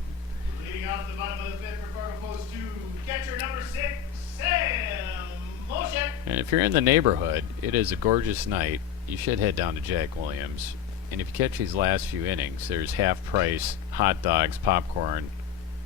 Leading off the bottom of the fifth for Fargo Post 2, catcher number 6, Sam Moshek. And if you're in the neighborhood, it is a gorgeous night. You should head down to Jack Williams. And if you catch these last few innings, there's half price, hot dogs, popcorn,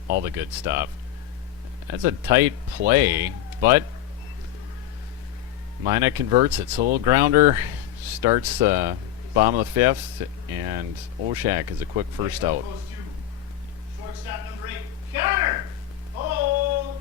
all the good stuff. That's a tight play, but Minot converts it. So a little grounder starts bottom of the fifth, and Oshak is a quick first out. Post 2, shortstop number 8, Connor. Oh.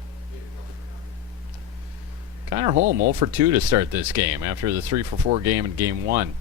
Connor Holm 0 for 2 to start this game after the 3 for 4 game in game 1.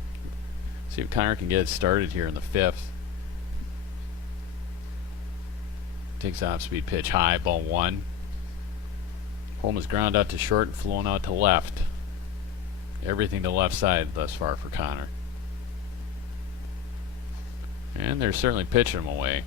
See if Connor can get it started here in the fifth. Takes off speed pitch high, ball 1. Holm is ground out to short and flown out to left. Everything to left side thus far for Connor. And they're certainly pitching him away.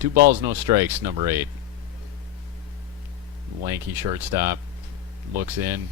2 balls, no strikes, number 8. Lanky shortstop looks in.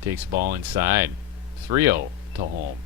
Takes the ball inside. 3-0 to Holm.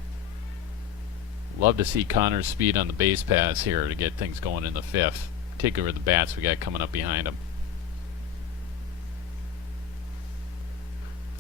Love to see Connor's speed on the base pass here to get things going in the fifth. Particularly with the bats we got coming up behind him.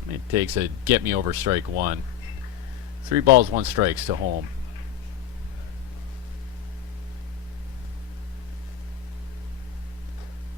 It takes a get me over strike 1. 3 balls, 1 strikes to Holm.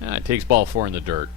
It takes ball 4 in the dirt.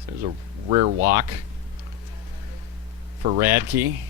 So there's a rare walk for Radke.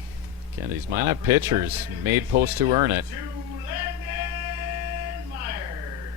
Again, these Minot pitchers made post to earn it. To Landon Meyer.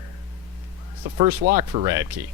It's the first walk for Radke.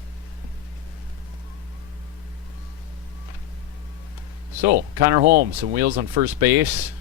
So, Connor Holm, some wheels on first base.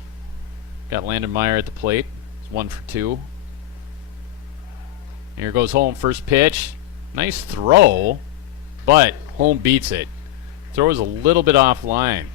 Got Landon Meyer at the plate. It's 1 for 2. Here goes Holm, first pitch. Nice throw, but Holm beats it. Throw is a little bit offline.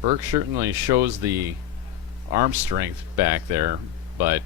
Burke certainly shows the arm strength back there, but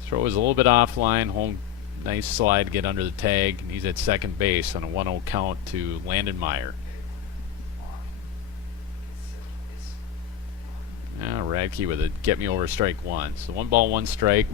throw is a little bit offline. Holm, nice slide to get under the tag. And he's at second base on a 1-0 count to Landon Meyer. Radke with a get me over strike 1. So 1 ball, 1 strike.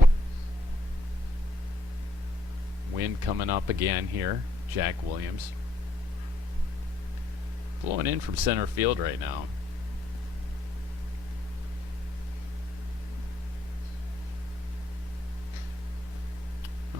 Wind coming up again here. Jack Williams. Blowing in from center field right now.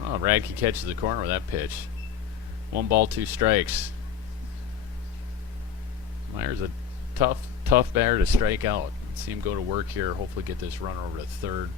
Oh, Radke catches the corner with that pitch. 1 ball, 2 strikes. Meyer's a tough batter to strike out. Let's see him go to work here. Hopefully get this runner over to third.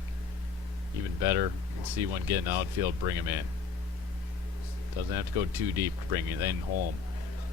Even better. Let's see one get in the outfield, bring him in. Doesn't have to go too deep to bring it in home.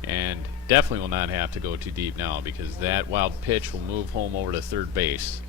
And definitely will not have to go too deep now because that wild pitch will move home over to third base.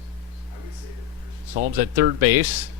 So Holmes at third base.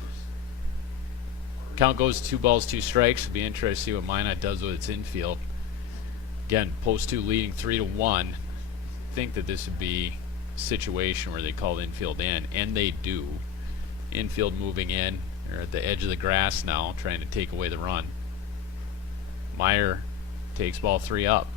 Count goes 2 balls, 2 strikes. It'll be interesting to see what Minot does with its infield. Again, post 2 leading 3-1. Think that this would be a situation where they call the infield in, and they do. Infield moving in. They're at the edge of the grass now, trying to take away the run. Meyer takes ball 3 up.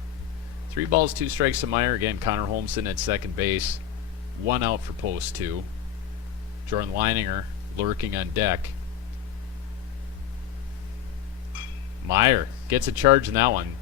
3 balls, 2 strikes to Meyer. Again, Connor Holmson at second base. 1 out for post 2. Jordan Leininger lurking on deck. Meyer gets a charge in that one.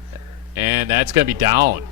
And that's going to be down.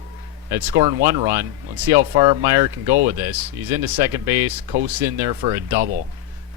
It's scoring 1 run. Let's see how far Meyer can go with this. He's into second base, coasts in there for a double.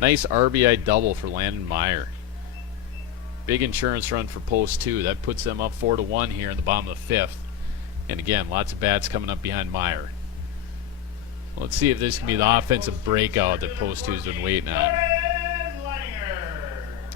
Nice RBI double for Landon Meyer. Big insurance run for post 2. That puts them up 4-1 here in the bottom of the 5th. And again, lots of bats coming up behind Meyer. Let's see if this can be the offensive breakout that post 2's been waiting on.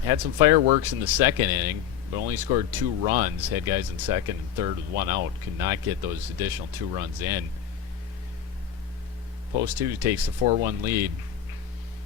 Had some fireworks in the second inning, but only scored 2 runs. Had guys in second and third with 1 out. Could not get those additional 2 runs in. Post 2 takes the 4-1 lead.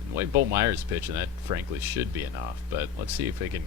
And the way Bo Meyer's pitching, that frankly should be enough. But let's see if they can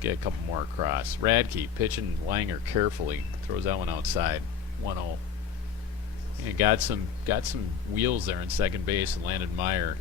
get a couple more across. Radke pitching Langer carefully. Throws that one outside. 1-0. And got some wheels there in second base and landed Meyer.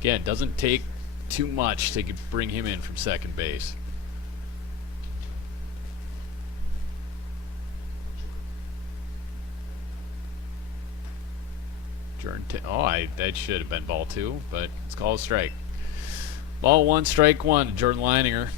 Again, doesn't take too much to bring him in from second base. Jordan, that should have been ball 2, but it's called a strike. Ball 1, strike 1 to Jordan Leininger.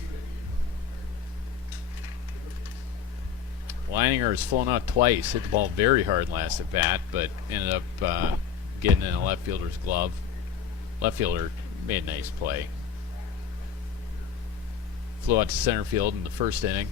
Leininger has flown out twice, hit the ball very hard last at bat, but ended up getting in a left fielder's glove. Left fielder made a nice play. Flew out to center field in the first inning.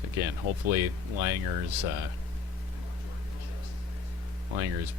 So again, hopefully Leininger's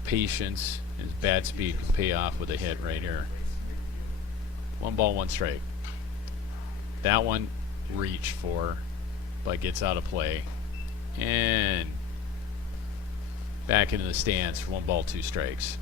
patience and his bat speed can pay off with a hit right here. 1 ball, 1 strike. That one reached for, but gets out of play. And back into the stands for 1 ball, 2 strikes.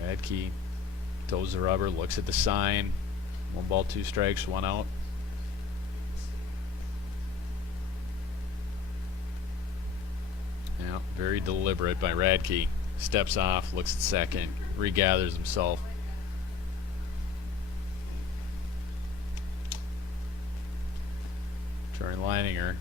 Radke toes the rubber, looks at the sign. 1 ball, 2 strikes, 1 out. Yeah, very deliberate by Radke. Steps off, looks at second, regathers himself. Jordan Leininger,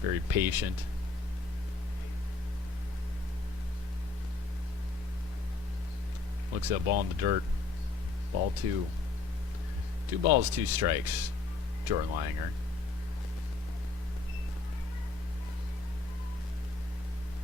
very patient. Looks at ball in the dirt. Ball 2. 2 balls, 2 strikes. Jordan Leininger.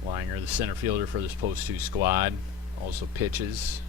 Leininger, the center fielder for this post 2 squad, also pitches.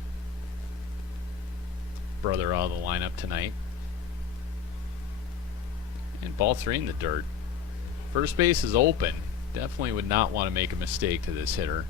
Brother out of the lineup tonight. And ball 3 in the dirt. First base is open. Definitely would not want to make a mistake to this hitter.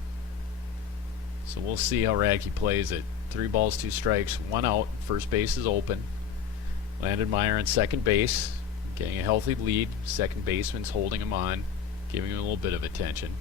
So we'll see how Radke plays it. 3 balls, 2 strikes, 1 out. First base is open. Landon Meyer on second base, getting a healthy lead. Second baseman's holding him on, giving him a little bit of attention.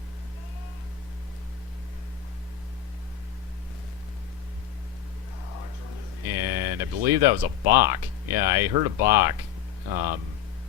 And I believe that was a balk. Yeah, I heard a balk.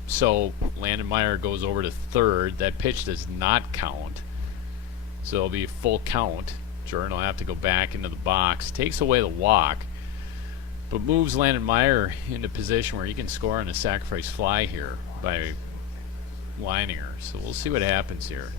So Landon Meyer goes over to third. That pitch does not count. So it'll be a full count. Jordan will have to go back into the box. Takes away the walk, but moves Landon Meyer into position where he can score on a sacrifice fly here by Leininger. So we'll see what happens here.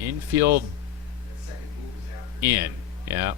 Infield in. Yeah,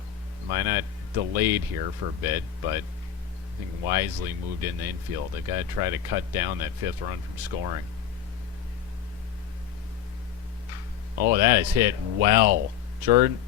Minot delayed here for a bit, but I think wisely moved in the infield. They've got to try to cut down that 5th run from scoring. Oh, that is hit well. Jordan,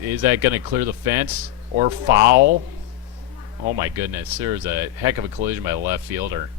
is that going to clear the fence or foul? Oh my goodness, there was a heck of a collision by the left fielder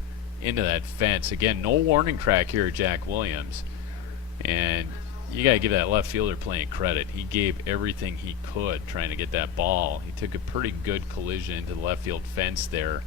into that fence. Again, no warning track here at Jack Williams. And you got to give that left fielder plenty of credit. He gave everything he could trying to get that ball. He took a pretty good collision into the left field fence there.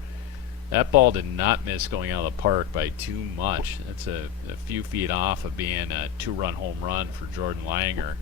That ball did not miss going out of the park by too much. That's a few feet off of being a 2-run home run for Jordan Langer.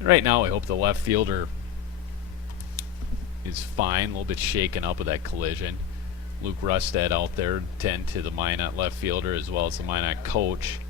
And right now, I hope the left fielder is fine, a little bit shaken up with that collision. Luke Rustad out there, 10 to the Minot left fielder as well as the Minot coach.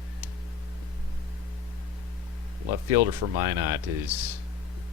Left fielder for Minot is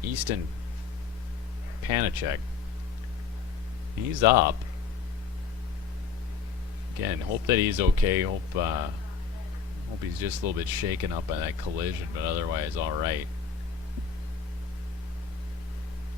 Easton Panachek. He's up. Again, hope that he's okay. Hope he's just a little bit shaken up by that collision, but otherwise all right.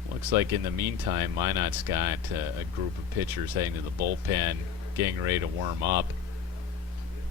Looks like in the meantime, Minot's got a group of pitchers heading to the bullpen, getting ready to warm up.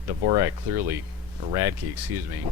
Dvorak clearly, or Radke, excuse me,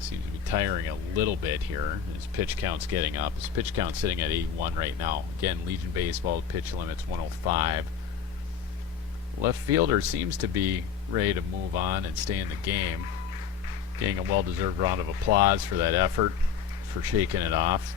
seems to be tiring a little bit here. His pitch count's getting up. His pitch count's sitting at 81 right now. Again, Legion Baseball pitch limit's 105. Left fielder seems to be ready to move on and stay in the game. Getting a well-deserved round of applause for that effort, for shaking it off.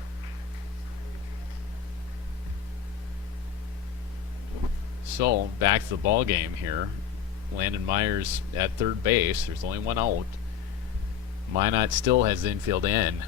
So, back to the ball game here. Landon Myers at third base. There's only one out. Minot still has the infield in.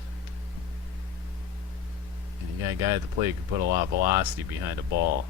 And you got a guy at the plate who can put a lot of velocity behind a ball.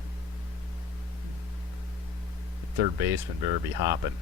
The third baseman better be hopping.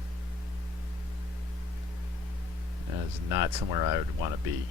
That is not somewhere I would want to be.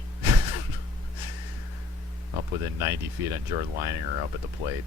Up within 90 feet on Jordan Leininger up at the plate.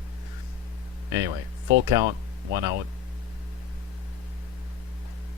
Anyway, full count, one out.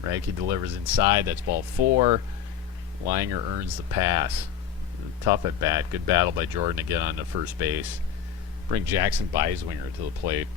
Radke delivers inside. That's ball 4. Langer earns the pass. Tough at bat. Good battle by Jordan to get on to first base. Bring Jackson Beiswinger to the plate.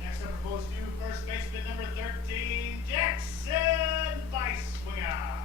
Next up for post 2, first baseman number 13, Jackson Beiswinger.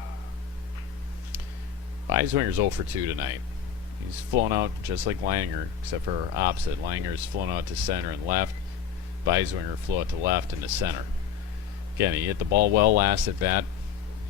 Beiswinger's 0 for 2 tonight. He's flown out just like Langer, except for opposite. Langer's flown out to center and left. Beiswinger flew out to left and to center. Again, he hit the ball well last at bat.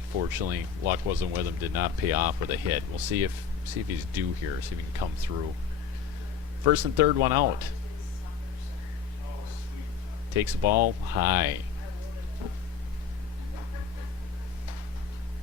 Fortunately, luck wasn't with him. Did not pay off with a hit. We'll see if he's due here. See if he can come through. First and third, one out. Takes the ball high.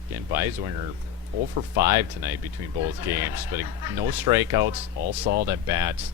Again, Beiswinger 0 for 5 tonight between both games, but no strikeouts, all solid at bats.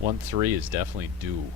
1-3 is definitely due.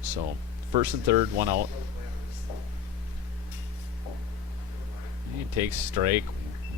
So, first and third, one out. He takes strike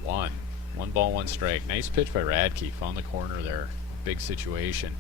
1. 1 ball, 1 strike. Nice pitch by Radke. Found the corner there. Big situation.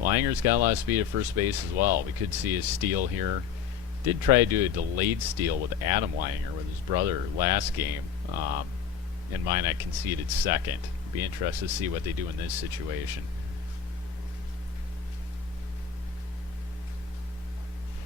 Langer's got a lot of speed at first base as well. We could see his steal here. Did try to do a delayed steal with Adam Langer with his brother last game. And Minot conceded second. Be interested to see what they do in this situation.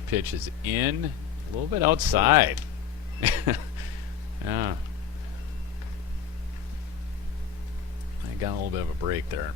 Pitch is in. A little bit outside. Yeah. I got a little bit of a break there.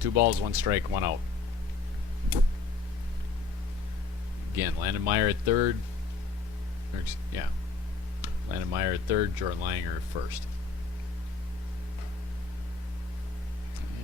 2 balls, 1 strike, 1 out. Again, Landon Meyer at third. Landon Meyer at third, Jordan Langer at first.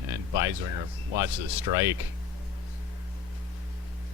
And Beiswinger, watch the strike.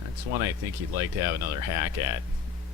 That's one I think he'd like to have another hack at.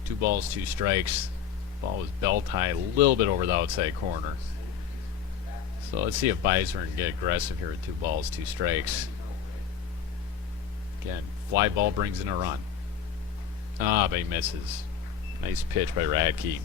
2 balls, 2 strikes. Ball was belt high, a little bit over the outside corner. So let's see if Beiswinger can get aggressive here with 2 balls, 2 strikes. Again, fly ball brings in a run. But he misses. Nice pitch by Radke.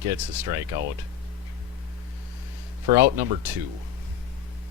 Gets a strikeout. For out number 2.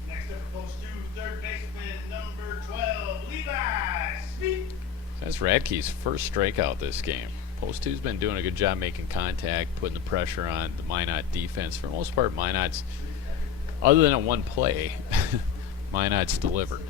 Next up for post 2, third baseman number 12, Levi Smith. That's Radke's first strikeout this game. Post 2's been doing a good job making contact, putting the pressure on the Minot defense. For the most part, Minot's, other than at one play, Minot's delivered.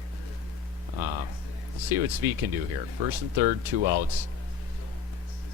Let's see what Svi can do here. First and third, 2 outs.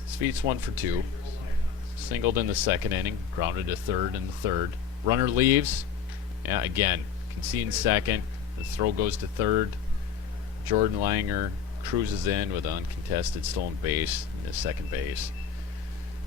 Svi's 1 for 2. Singled in the second inning, grounded to third in the third. Runner leaves. Yeah, again, conceding second. The throw goes to third. Jordan Langer cruises in with an uncontested stolen base to second base.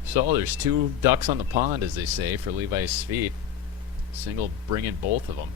So there's 2 ducks on the pond, as they say, for Levi Svi. Single bringing both of them.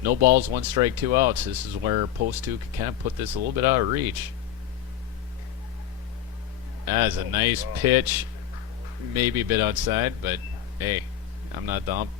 No balls, 1 strike, 2 outs. This is where post 2 could kind of put this a little bit out of reach. That is a nice pitch. Maybe a bit outside, but hey, I'm not dumb.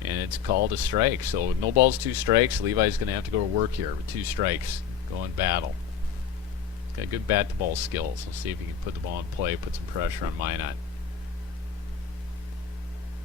And it's called a strike. So no balls, 2 strikes. Levi's going to have to go to work here with 2 strikes. Go in battle. He's got good bat to ball skills. Let's see if he can put the ball in play, put some pressure on Minot.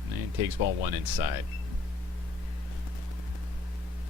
And he takes ball 1 inside.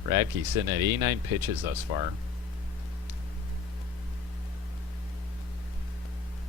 Radke sitting at 89 pitches thus far.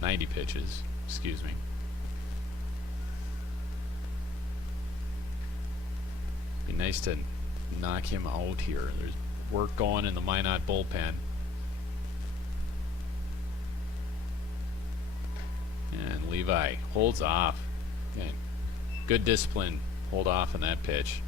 90 pitches, excuse me. Be nice to knock him out here. There's work going in the Minot bullpen. And Levi holds off. Okay. Good discipline. Hold off on that pitch.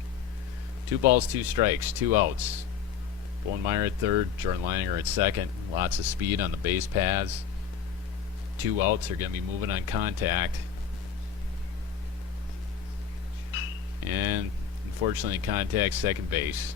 2 balls, 2 strikes, 2 outs. Meyer at third, Jordan Langer at second. Lots of speed on the base paths. 2 outs are going to be moving on contact. And unfortunately, contact second base.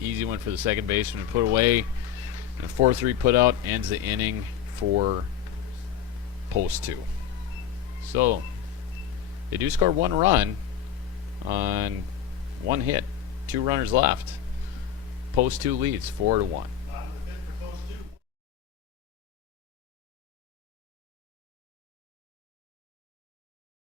Easy one for the second baseman to put away. And a 4-3 put out ends the inning for post 2. So they do score 1 run on 1 hit. 2 runners left. Post 2 leads 4-1. Bottom of the 5th for post 2.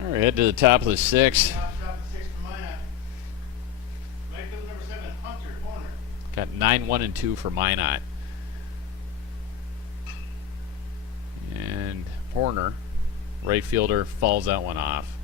All right, head to the top of the 6th. Top of the 6th for Minot. Right field number 7, Hunter, corner. Got 9-1-2 for Minot. And Horner, right fielder, fouls that one off.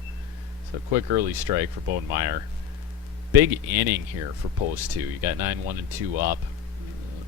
So a quick early strike for Meyer. Big inning here for post 2. You got 9-1-2 up.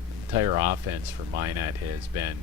The entire offense for Minot has been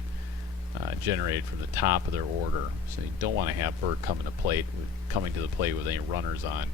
generated from the top of their order. So you don't want to have Burke coming to the plate with any runners on.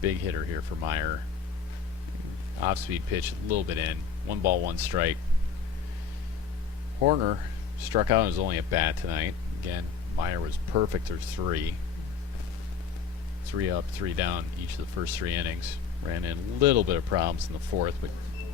Big hitter here for Meyer. Off-speed pitch, a little bit in. 1 ball, 1 strike. Horner struck out on his only at bat tonight. Again, Meyer was perfect through 3. 3 up, 3 down each of the first 3 innings. Ran in a little bit of problems in the 4th, but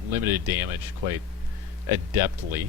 limited damage quite adeptly.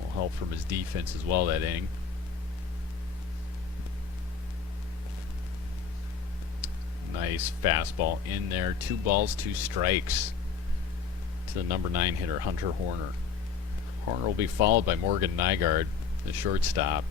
Will help from his defense as well that inning. Nice fastball in there. 2 balls, 2 strikes to the number 9 hitter, Hunter Horner. Horner will be followed by Morgan Nygaard, the shortstop.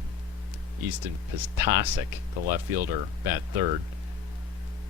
Easton Pistasic, the left fielder, bat third.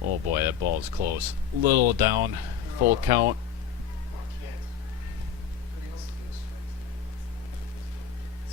Oh boy, that ball is close. Little down, full count.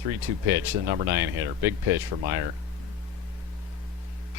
3-2 pitch to the number 9 hitter. Big pitch for Meyer.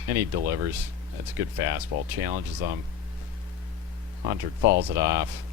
And he delivers. That's a good fastball. Challenges him. Hunter fouls it off.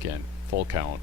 Again, full count.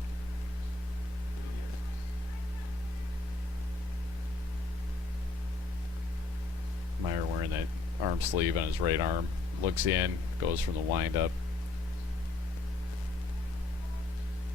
Meyer wearing that arm sleeve on his right arm. Looks in, goes from the windup.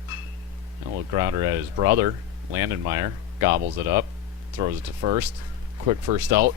A little grounder at his brother, Landon Meyer. Gobbles it up, throws it to first. Quick first out.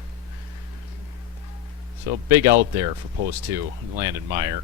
So big out there for post 2, Landon Meyer.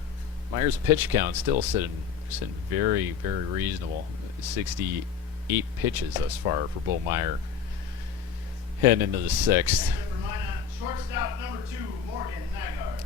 Meyer's pitch count still sitting very, very reasonable. 68 pitches thus far for Bo Meyer. Heading into the 6th. Shortstop number 2, Morgan Nygaard.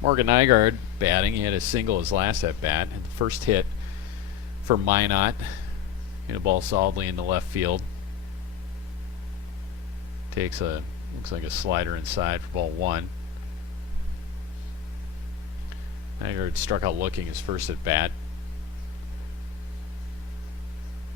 Morgan Nygaard batting. He had a single his last at bat. Had the first hit for Minot. Hit a ball solidly into left field. Takes a, looks like a slider inside for ball 1. Nygaard struck out looking his first at bat.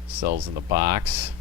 Sells in the box.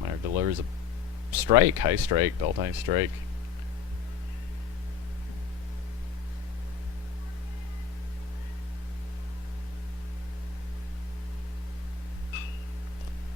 Meyer delivers a strike, high strike, belt high strike.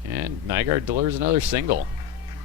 And Nygaard delivers another single.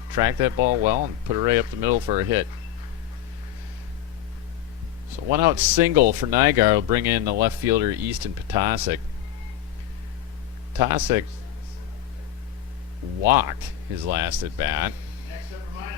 Track that ball well and put it right up the middle for a hit. So 1 out single for Nygaard will bring in the left fielder Easton Potasic. Potasic walked his last at bat. Next up for Minot.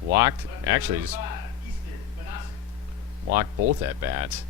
Walked, Left actually fielder he's number 5, Easton Benassi. walked both at bats.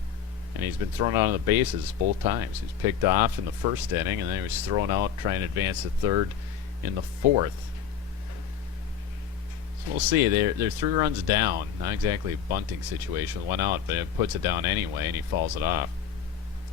And he's been thrown out on the bases both times. He was picked off in the first inning, and then he was thrown out trying to advance to third in the 4th. So we'll see. They're 3 runs down. Not exactly a bunting situation. 1 out, but it puts it down anyway, and he falls it off.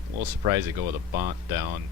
A little surprised they go with a bunt down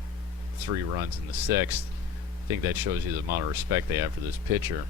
3 runs in the 6th. I think that shows you the amount of respect they have for this pitcher.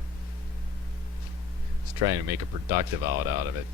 He's trying to make a productive out of it.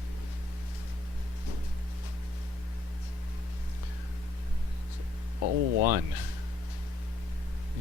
So 0-1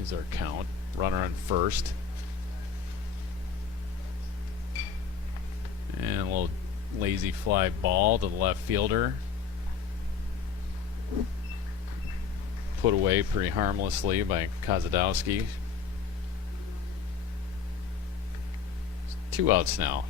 is our count. Runner on first. And a little lazy fly ball to the left fielder. Put away pretty harmlessly by Kozadowski. 2 outs now.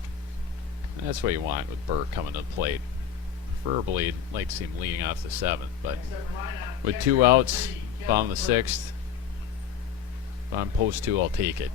And that's what you want with Burke coming to the plate. Preferably, I'd like to see him leading off the 7th, but Next up for Minot. with 2 outs, bottom of the 6th, if I'm post 2, I'll take it.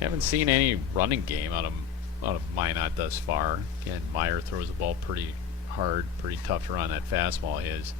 Haven't seen any running game out of Minot thus far. Again, Meyer throws the ball pretty hard, pretty tough to run. That fastball is.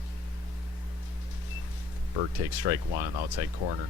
Burke takes strike 1 on the outside corner.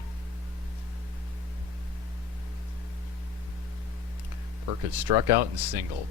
Burke has struck out and singled.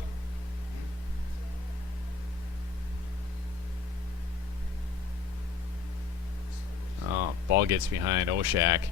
Oh, ball gets behind Oshak.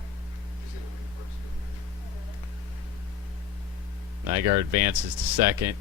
Nygaard advances to second.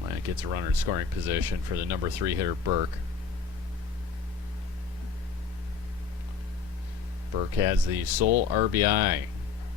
Minot gets a runner in scoring position for the number 3 hitter, Burke. Burke has the sole RBI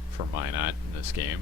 for Minot in this game.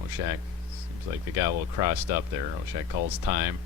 Oh, Oshak seems like they got a little crossed up there. Oshak calls time.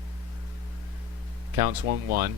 Counts 1-1.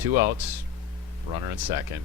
2 outs. Runner in second.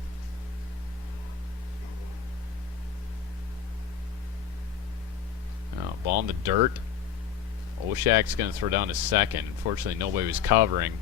Oh, ball in the dirt. Oshak's going to throw down to second. Unfortunately, nobody was covering.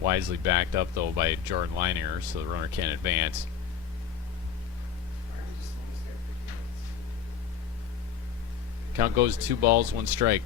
Wisely backed up, though, by Jordan Leininger, so the runner can't advance. Count goes 2 balls, 1 strike.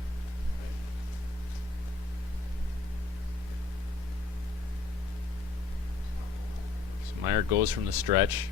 So Meyer goes from the stretch.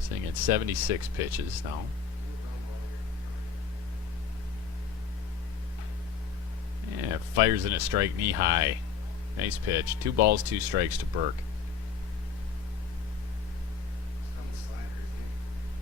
Sitting at 76 pitches now. Yeah, fires in a strike, knee high. Nice pitch. 2 balls, 2 strikes to Burke.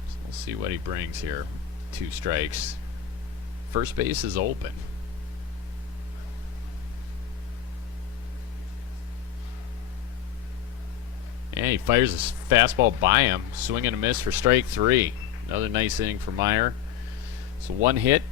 So we'll see what he brings here. 2 strikes. First base is open. And he fires his fastball by him. Swing and a miss for strike 3. Another nice inning for Meyer. So 1 hit.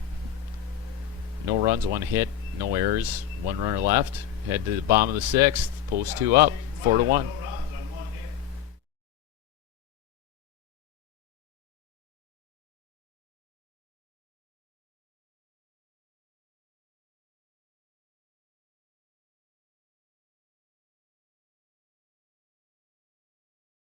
No runs, 1 hit. No errors. 1 runner left. Head to the bottom of the sixth. Post 2 up. 4-1. No runs on one hit.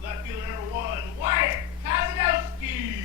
Left fielder number 1, Wyatt Kozadowski.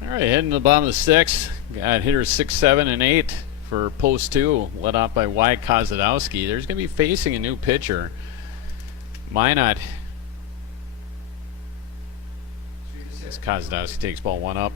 All right, heading to the bottom of the sixth. Got hitters 6, 7, and 8 for post 2, led off by Wyatt Kozadowski. There's going to be facing a new pitcher. Minot. As Kozadowski takes ball 1 up.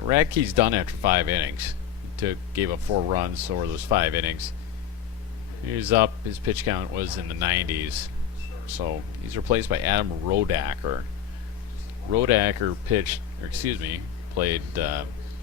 Radke's done after 5 innings. He gave up 4 runs over those 5 innings. He was up. His pitch count was in the 90s. So he's replaced by Adam Rodacker. Rodacker played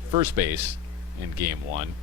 first base in game 1.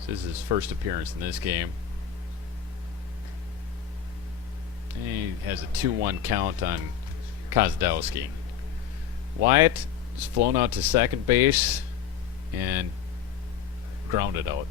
This is his first appearance in this game. And he has a 2-1 count on Kozadowski. Wyatt is flown out to second base and grounded out.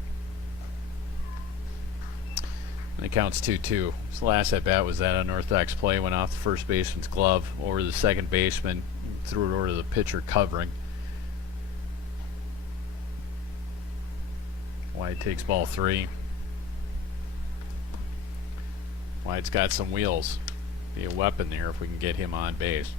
And it counts 2-2. His last at bat was that unorthodox play, went off the first baseman's glove over the second baseman, threw it over to the pitcher covering. Wyatt takes ball 3. Wyatt's got some wheels. Be a weapon there if we can get him on base.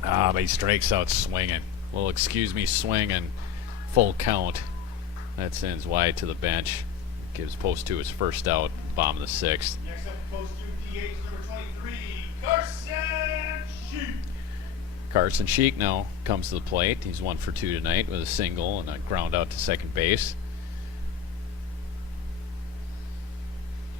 But he strikes out swinging. Well, excuse me, swinging. Full count. That sends Wyatt to the bench. Gives post 2 his first out, bottom of the 6th. Next up, post 2, DH number 23, Carson Sheep. Carson Sheik now comes to the plate. He's 1 for 2 tonight with a single and a ground out to second base.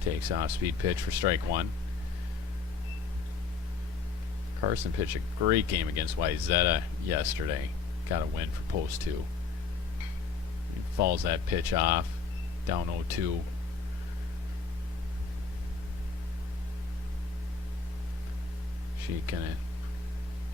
Takes off speed pitch for strike 1. Carson pitched a great game against Wyzetta yesterday. Got a win for post 2. He falls that pitch off, down 0-2. She kind of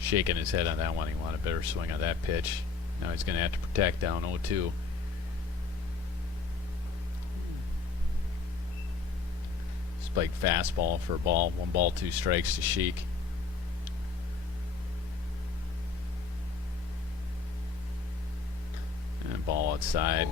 shaking his head on that one. He wanted a better swing on that pitch. Now he's going to have to protect down 0-2. Spiked fastball for a ball. 1 ball, 2 strikes to Sheik. And ball outside.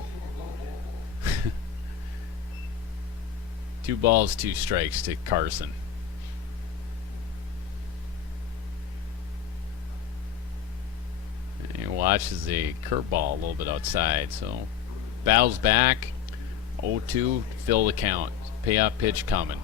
2 balls, 2 strikes to Carson. And he watches the curveball a little bit outside, so battles back, 0-2, fill the count. Payoff pitch coming.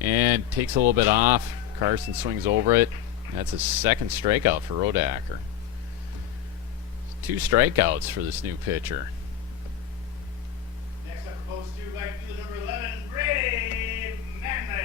And takes a little bit off. Carson swings over it. That's a second strikeout for Rodacker. 2 strikeouts for this new pitcher. Next up for post 2, right fielder number 11, Brady Manley.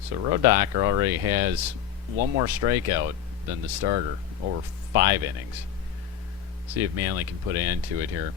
So Rodacker already has 1 more strikeout than the starter over 5 innings. See if Manley can put an end to it here.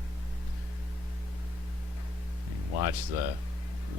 And watch the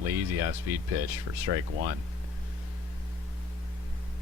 lazy off-speed pitch for strike 1.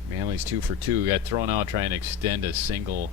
Manley's 2 for 2. Got thrown out trying to extend a single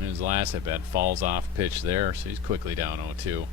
in his last at bat. Falls off pitch there, so he's quickly down 0-2.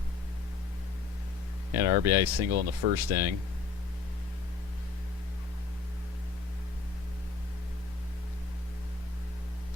Had an RBI single in the first inning.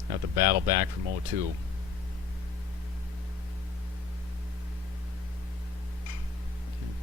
Have to battle back from 0-2.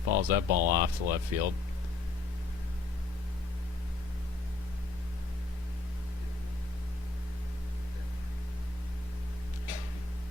Falls that ball off to left field.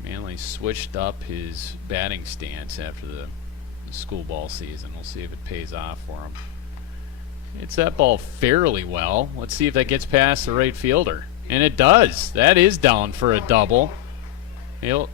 Manley switched up his batting stance after the school ball season. We'll see if it pays off for him. Hits that ball fairly well. Let's see if that gets past the right fielder. And it does. That is down for a double. He'll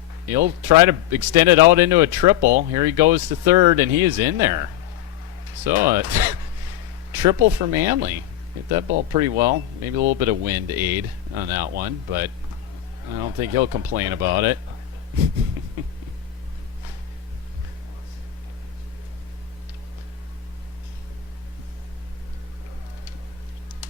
try to extend it out into a triple. Here he goes to third, and he is in there. So triple for Manley. Hit that ball pretty well. Maybe a little bit of wind aid on that one, but I don't think he'll complain about it.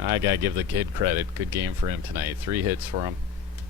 I gotta give the kid credit. Good game for him tonight. 3 hits for him.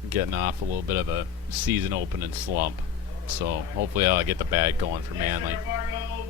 Getting off a little bit of a season opening slump. So hopefully I'll get the bat going for Manley.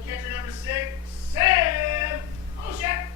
Catcher number 6, Sam Oshak.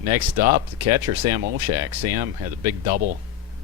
Next up, the catcher, Sam Oshak. Sam had a big double,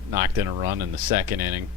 knocked in a run in the second inning.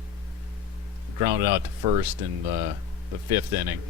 Grounded out to first in the 5th inning.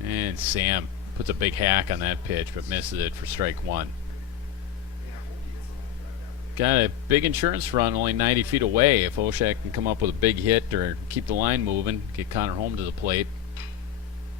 And Sam puts a big hack on that pitch, but misses it for strike 1. Got a big insurance run only 90 feet away. If Oshak can come up with a big hit or keep the line moving, get Connor home to the plate.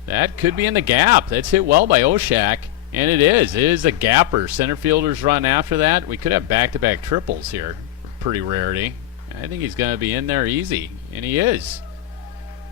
That could be in the gap. That's hit well by Oshak, and it is. It is a gapper. Center fielders run after that. We could have back-to-back triples here. Pretty rarity. I think he's going to be in there easy, and he is.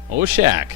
Oshak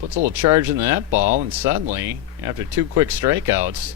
puts a little charge in that ball, and suddenly, after 2 quick strikeouts,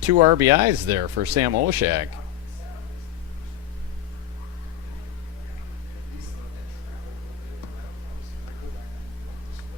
2 RBIs there for Sam Oshak.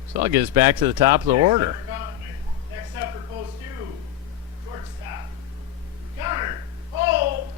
So I'll get us back to the top of the order. Next up for post 2, shortstop, Connor Holmes.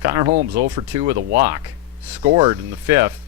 Connor Holmes 0 for 2 with a walk. Scored in the 5th.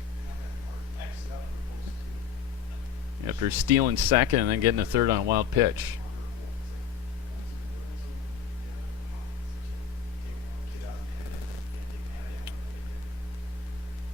After stealing second and then getting a third on a wild pitch.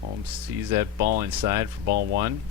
Holmes sees that ball inside for ball 1.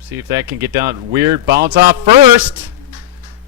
See if that can get down. Weird bounce off first.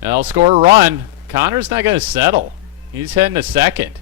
That'll score a run. Connor's not going to settle. He's heading to second.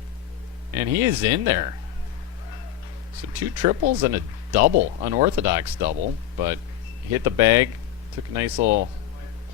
And he is in there. So 2 triples and a double, unorthodox double, but hit the bag, took a nice little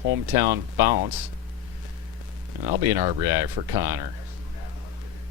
hometown bounce, and that'll be an RBI for Connor.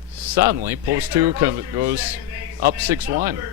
Suddenly, post 2 goes up 6-1.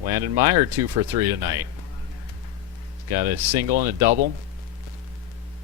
Landon Meyer 2 for 3 tonight. Got a single and a double.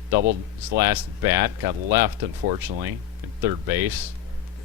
Doubled his last bat, got left unfortunately at third base.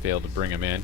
Failed to bring him in.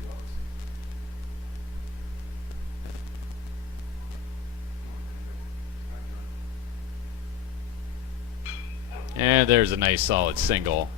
And there's a nice solid single.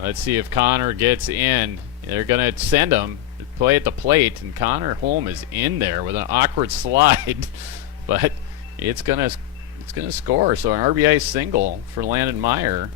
Let's see if Connor gets in. They're going to send him to play at the plate, and Connor Holm is in there with an awkward slide, but it's going to score. So an RBI single for Landon Meyer.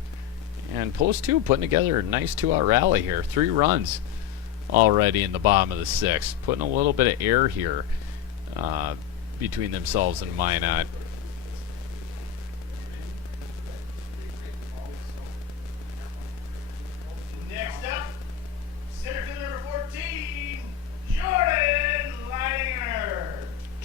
And post 2 putting together a nice 2-out rally here. 3 runs already in the bottom of the 6th. Putting a little bit of air here between themselves and Minot.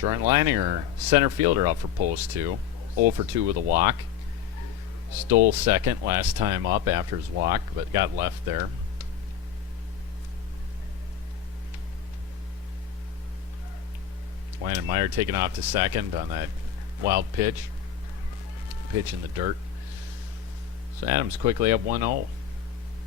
Jordan Leininger, center fielder, up for post 2. 0 for 2 with a walk. Stole second last time up after his walk, but got left there. Landon Meyer taking off to second on that wild pitch. Pitch in the dirt. So Adams quickly up 1-0.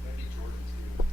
Maybe Jordan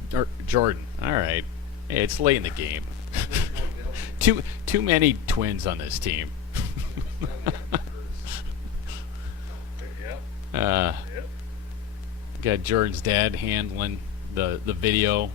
too. Or Jordan. All right. Hey, it's late in the game. Too many twins on this team. Got Jordan's dad handling the video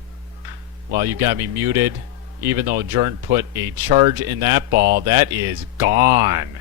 while you got me muted. Even though Jordan put a charge in that ball, that is gone.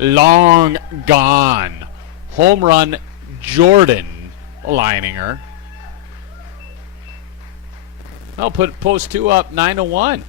Long gone. Home run, Jordan Leininger. I'll put post 2 up 9-1.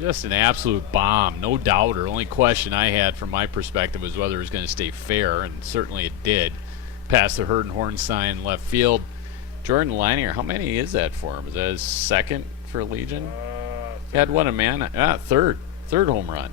Just an absolute bomb, no doubter. Only question I had from my perspective was whether it was going to stay fair, and certainly it did. Past the Herd and Horn sign in left field. Jordan Leininger, how many is that for him? Is that his second for Legion? Had one a man. Third home run.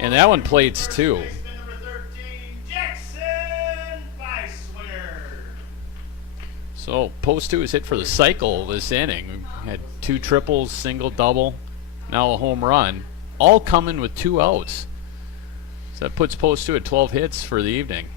And that one plates too. Baseman number 13, Jackson Weisswinger. So post 2 is hit for the cycle this inning. We had 2 triples, single, double, now a home run, all coming with 2 outs. So that puts post 2 at 12 hits for the evening.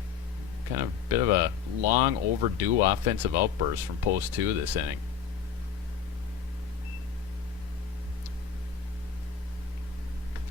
Kind of a bit of a long overdue offensive outburst from post 2 this inning.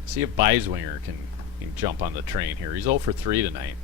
See if Weisswinger can jump on the train here. He's 0 for 3 tonight.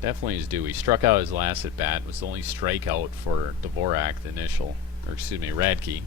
Definitely is due. He struck out his last at bat. It was the only strikeout for Dvorak, the initial, or excuse me, Radke.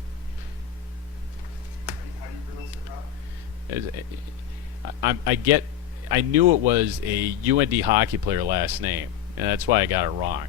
How do you pronounce it, Rob? I knew it was a UND hockey player last name, and that's why I got it wrong.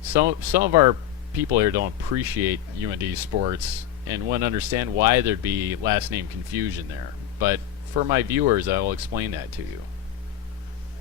Some of our people here don't appreciate UND sports and wouldn't understand why there'd be last name confusion there. But for my viewers, I will explain that to you.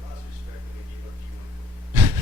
I lost respect when they gave up G1.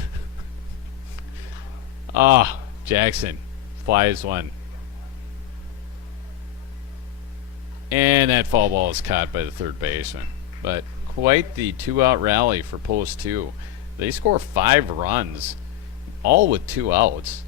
Ah, Jackson flies one. And that foul ball is caught by the third baseman. But quite the 2-out rally for post 2. They score 5 runs, all with 2 outs.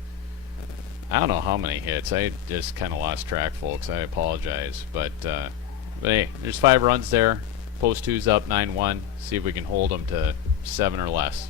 I don't know how many hits. I just kind of lost track, folks. I apologize. But hey, there's 5 runs there. Post 2's up 9-1. See if we can hold them to 7 or less.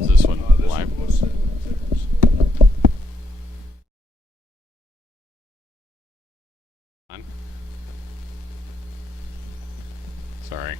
Is this one live? Sorry.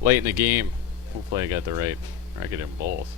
Late in the game. Hopefully I got the right record in both.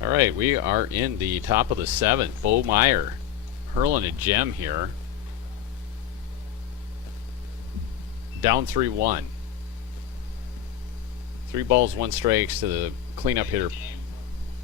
All right, we are in the top of the 7th. Bo Meyer hurling a gem here. Down 3-1. 3 balls, 1 strikes to the cleanup hitter,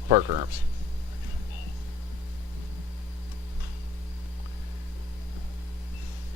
Parker Arms.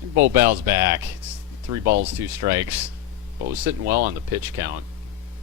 And Bo bows back. It's 3 balls, 2 strikes. Bo's sitting well on the pitch count.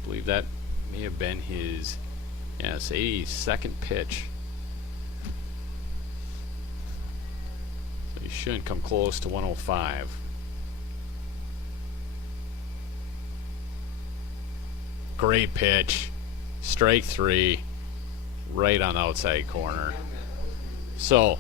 I believe that may have been his, yes, 82nd pitch. So he shouldn't come close to 105. Great pitch. Strike 3. Right on the outside corner. So,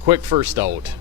quick first out.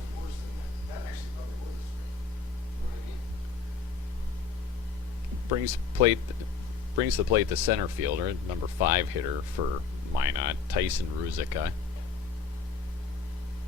Brings the plate the center fielder, number 5 hitter for Minot, Tyson Ruzicka.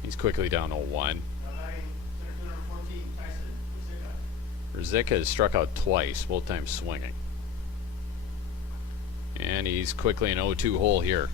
He's quickly down 0-1. Ruzicka has struck out twice, both times swinging. And he's quickly an 0-2 hole here.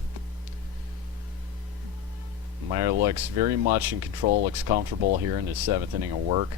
Meyer looks very much in control, looks comfortable here in his 7th inning of work.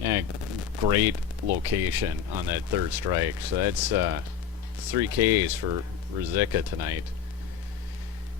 And great location on that 3rd strike. So that's 3 Ks for Ruzicka tonight.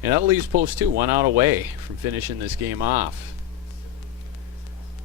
And that leaves post 2 1 out away from finishing this game off.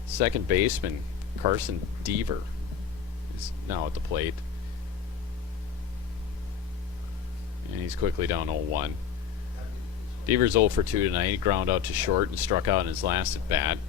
Second baseman Carson Deaver is now at the plate. And he's quickly down 0-1. Deaver's 0 for 2 tonight. He ground out to short and struck out in his last at bat.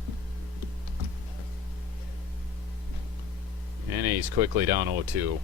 And he's quickly down 0-2.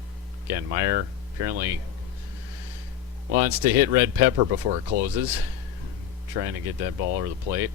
Again, Meyer apparently wants to hit red pepper before it closes. Trying to get that ball over the plate.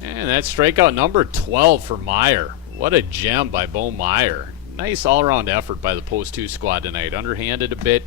And that's strikeout number 12 for Meyer. What a gem by Bo Meyer. Nice all-around effort by the post 2 squad tonight. Underhanded a bit.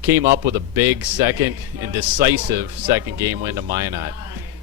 Came up with a big second and decisive second game win to Minot.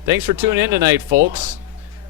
Thanks for tuning in tonight, folks.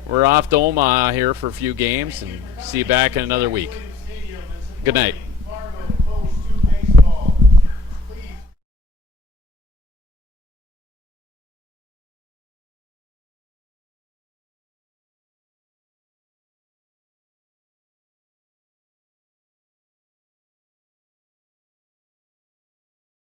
We're off to Omaha here for a few games, and see you back in another week. Good night.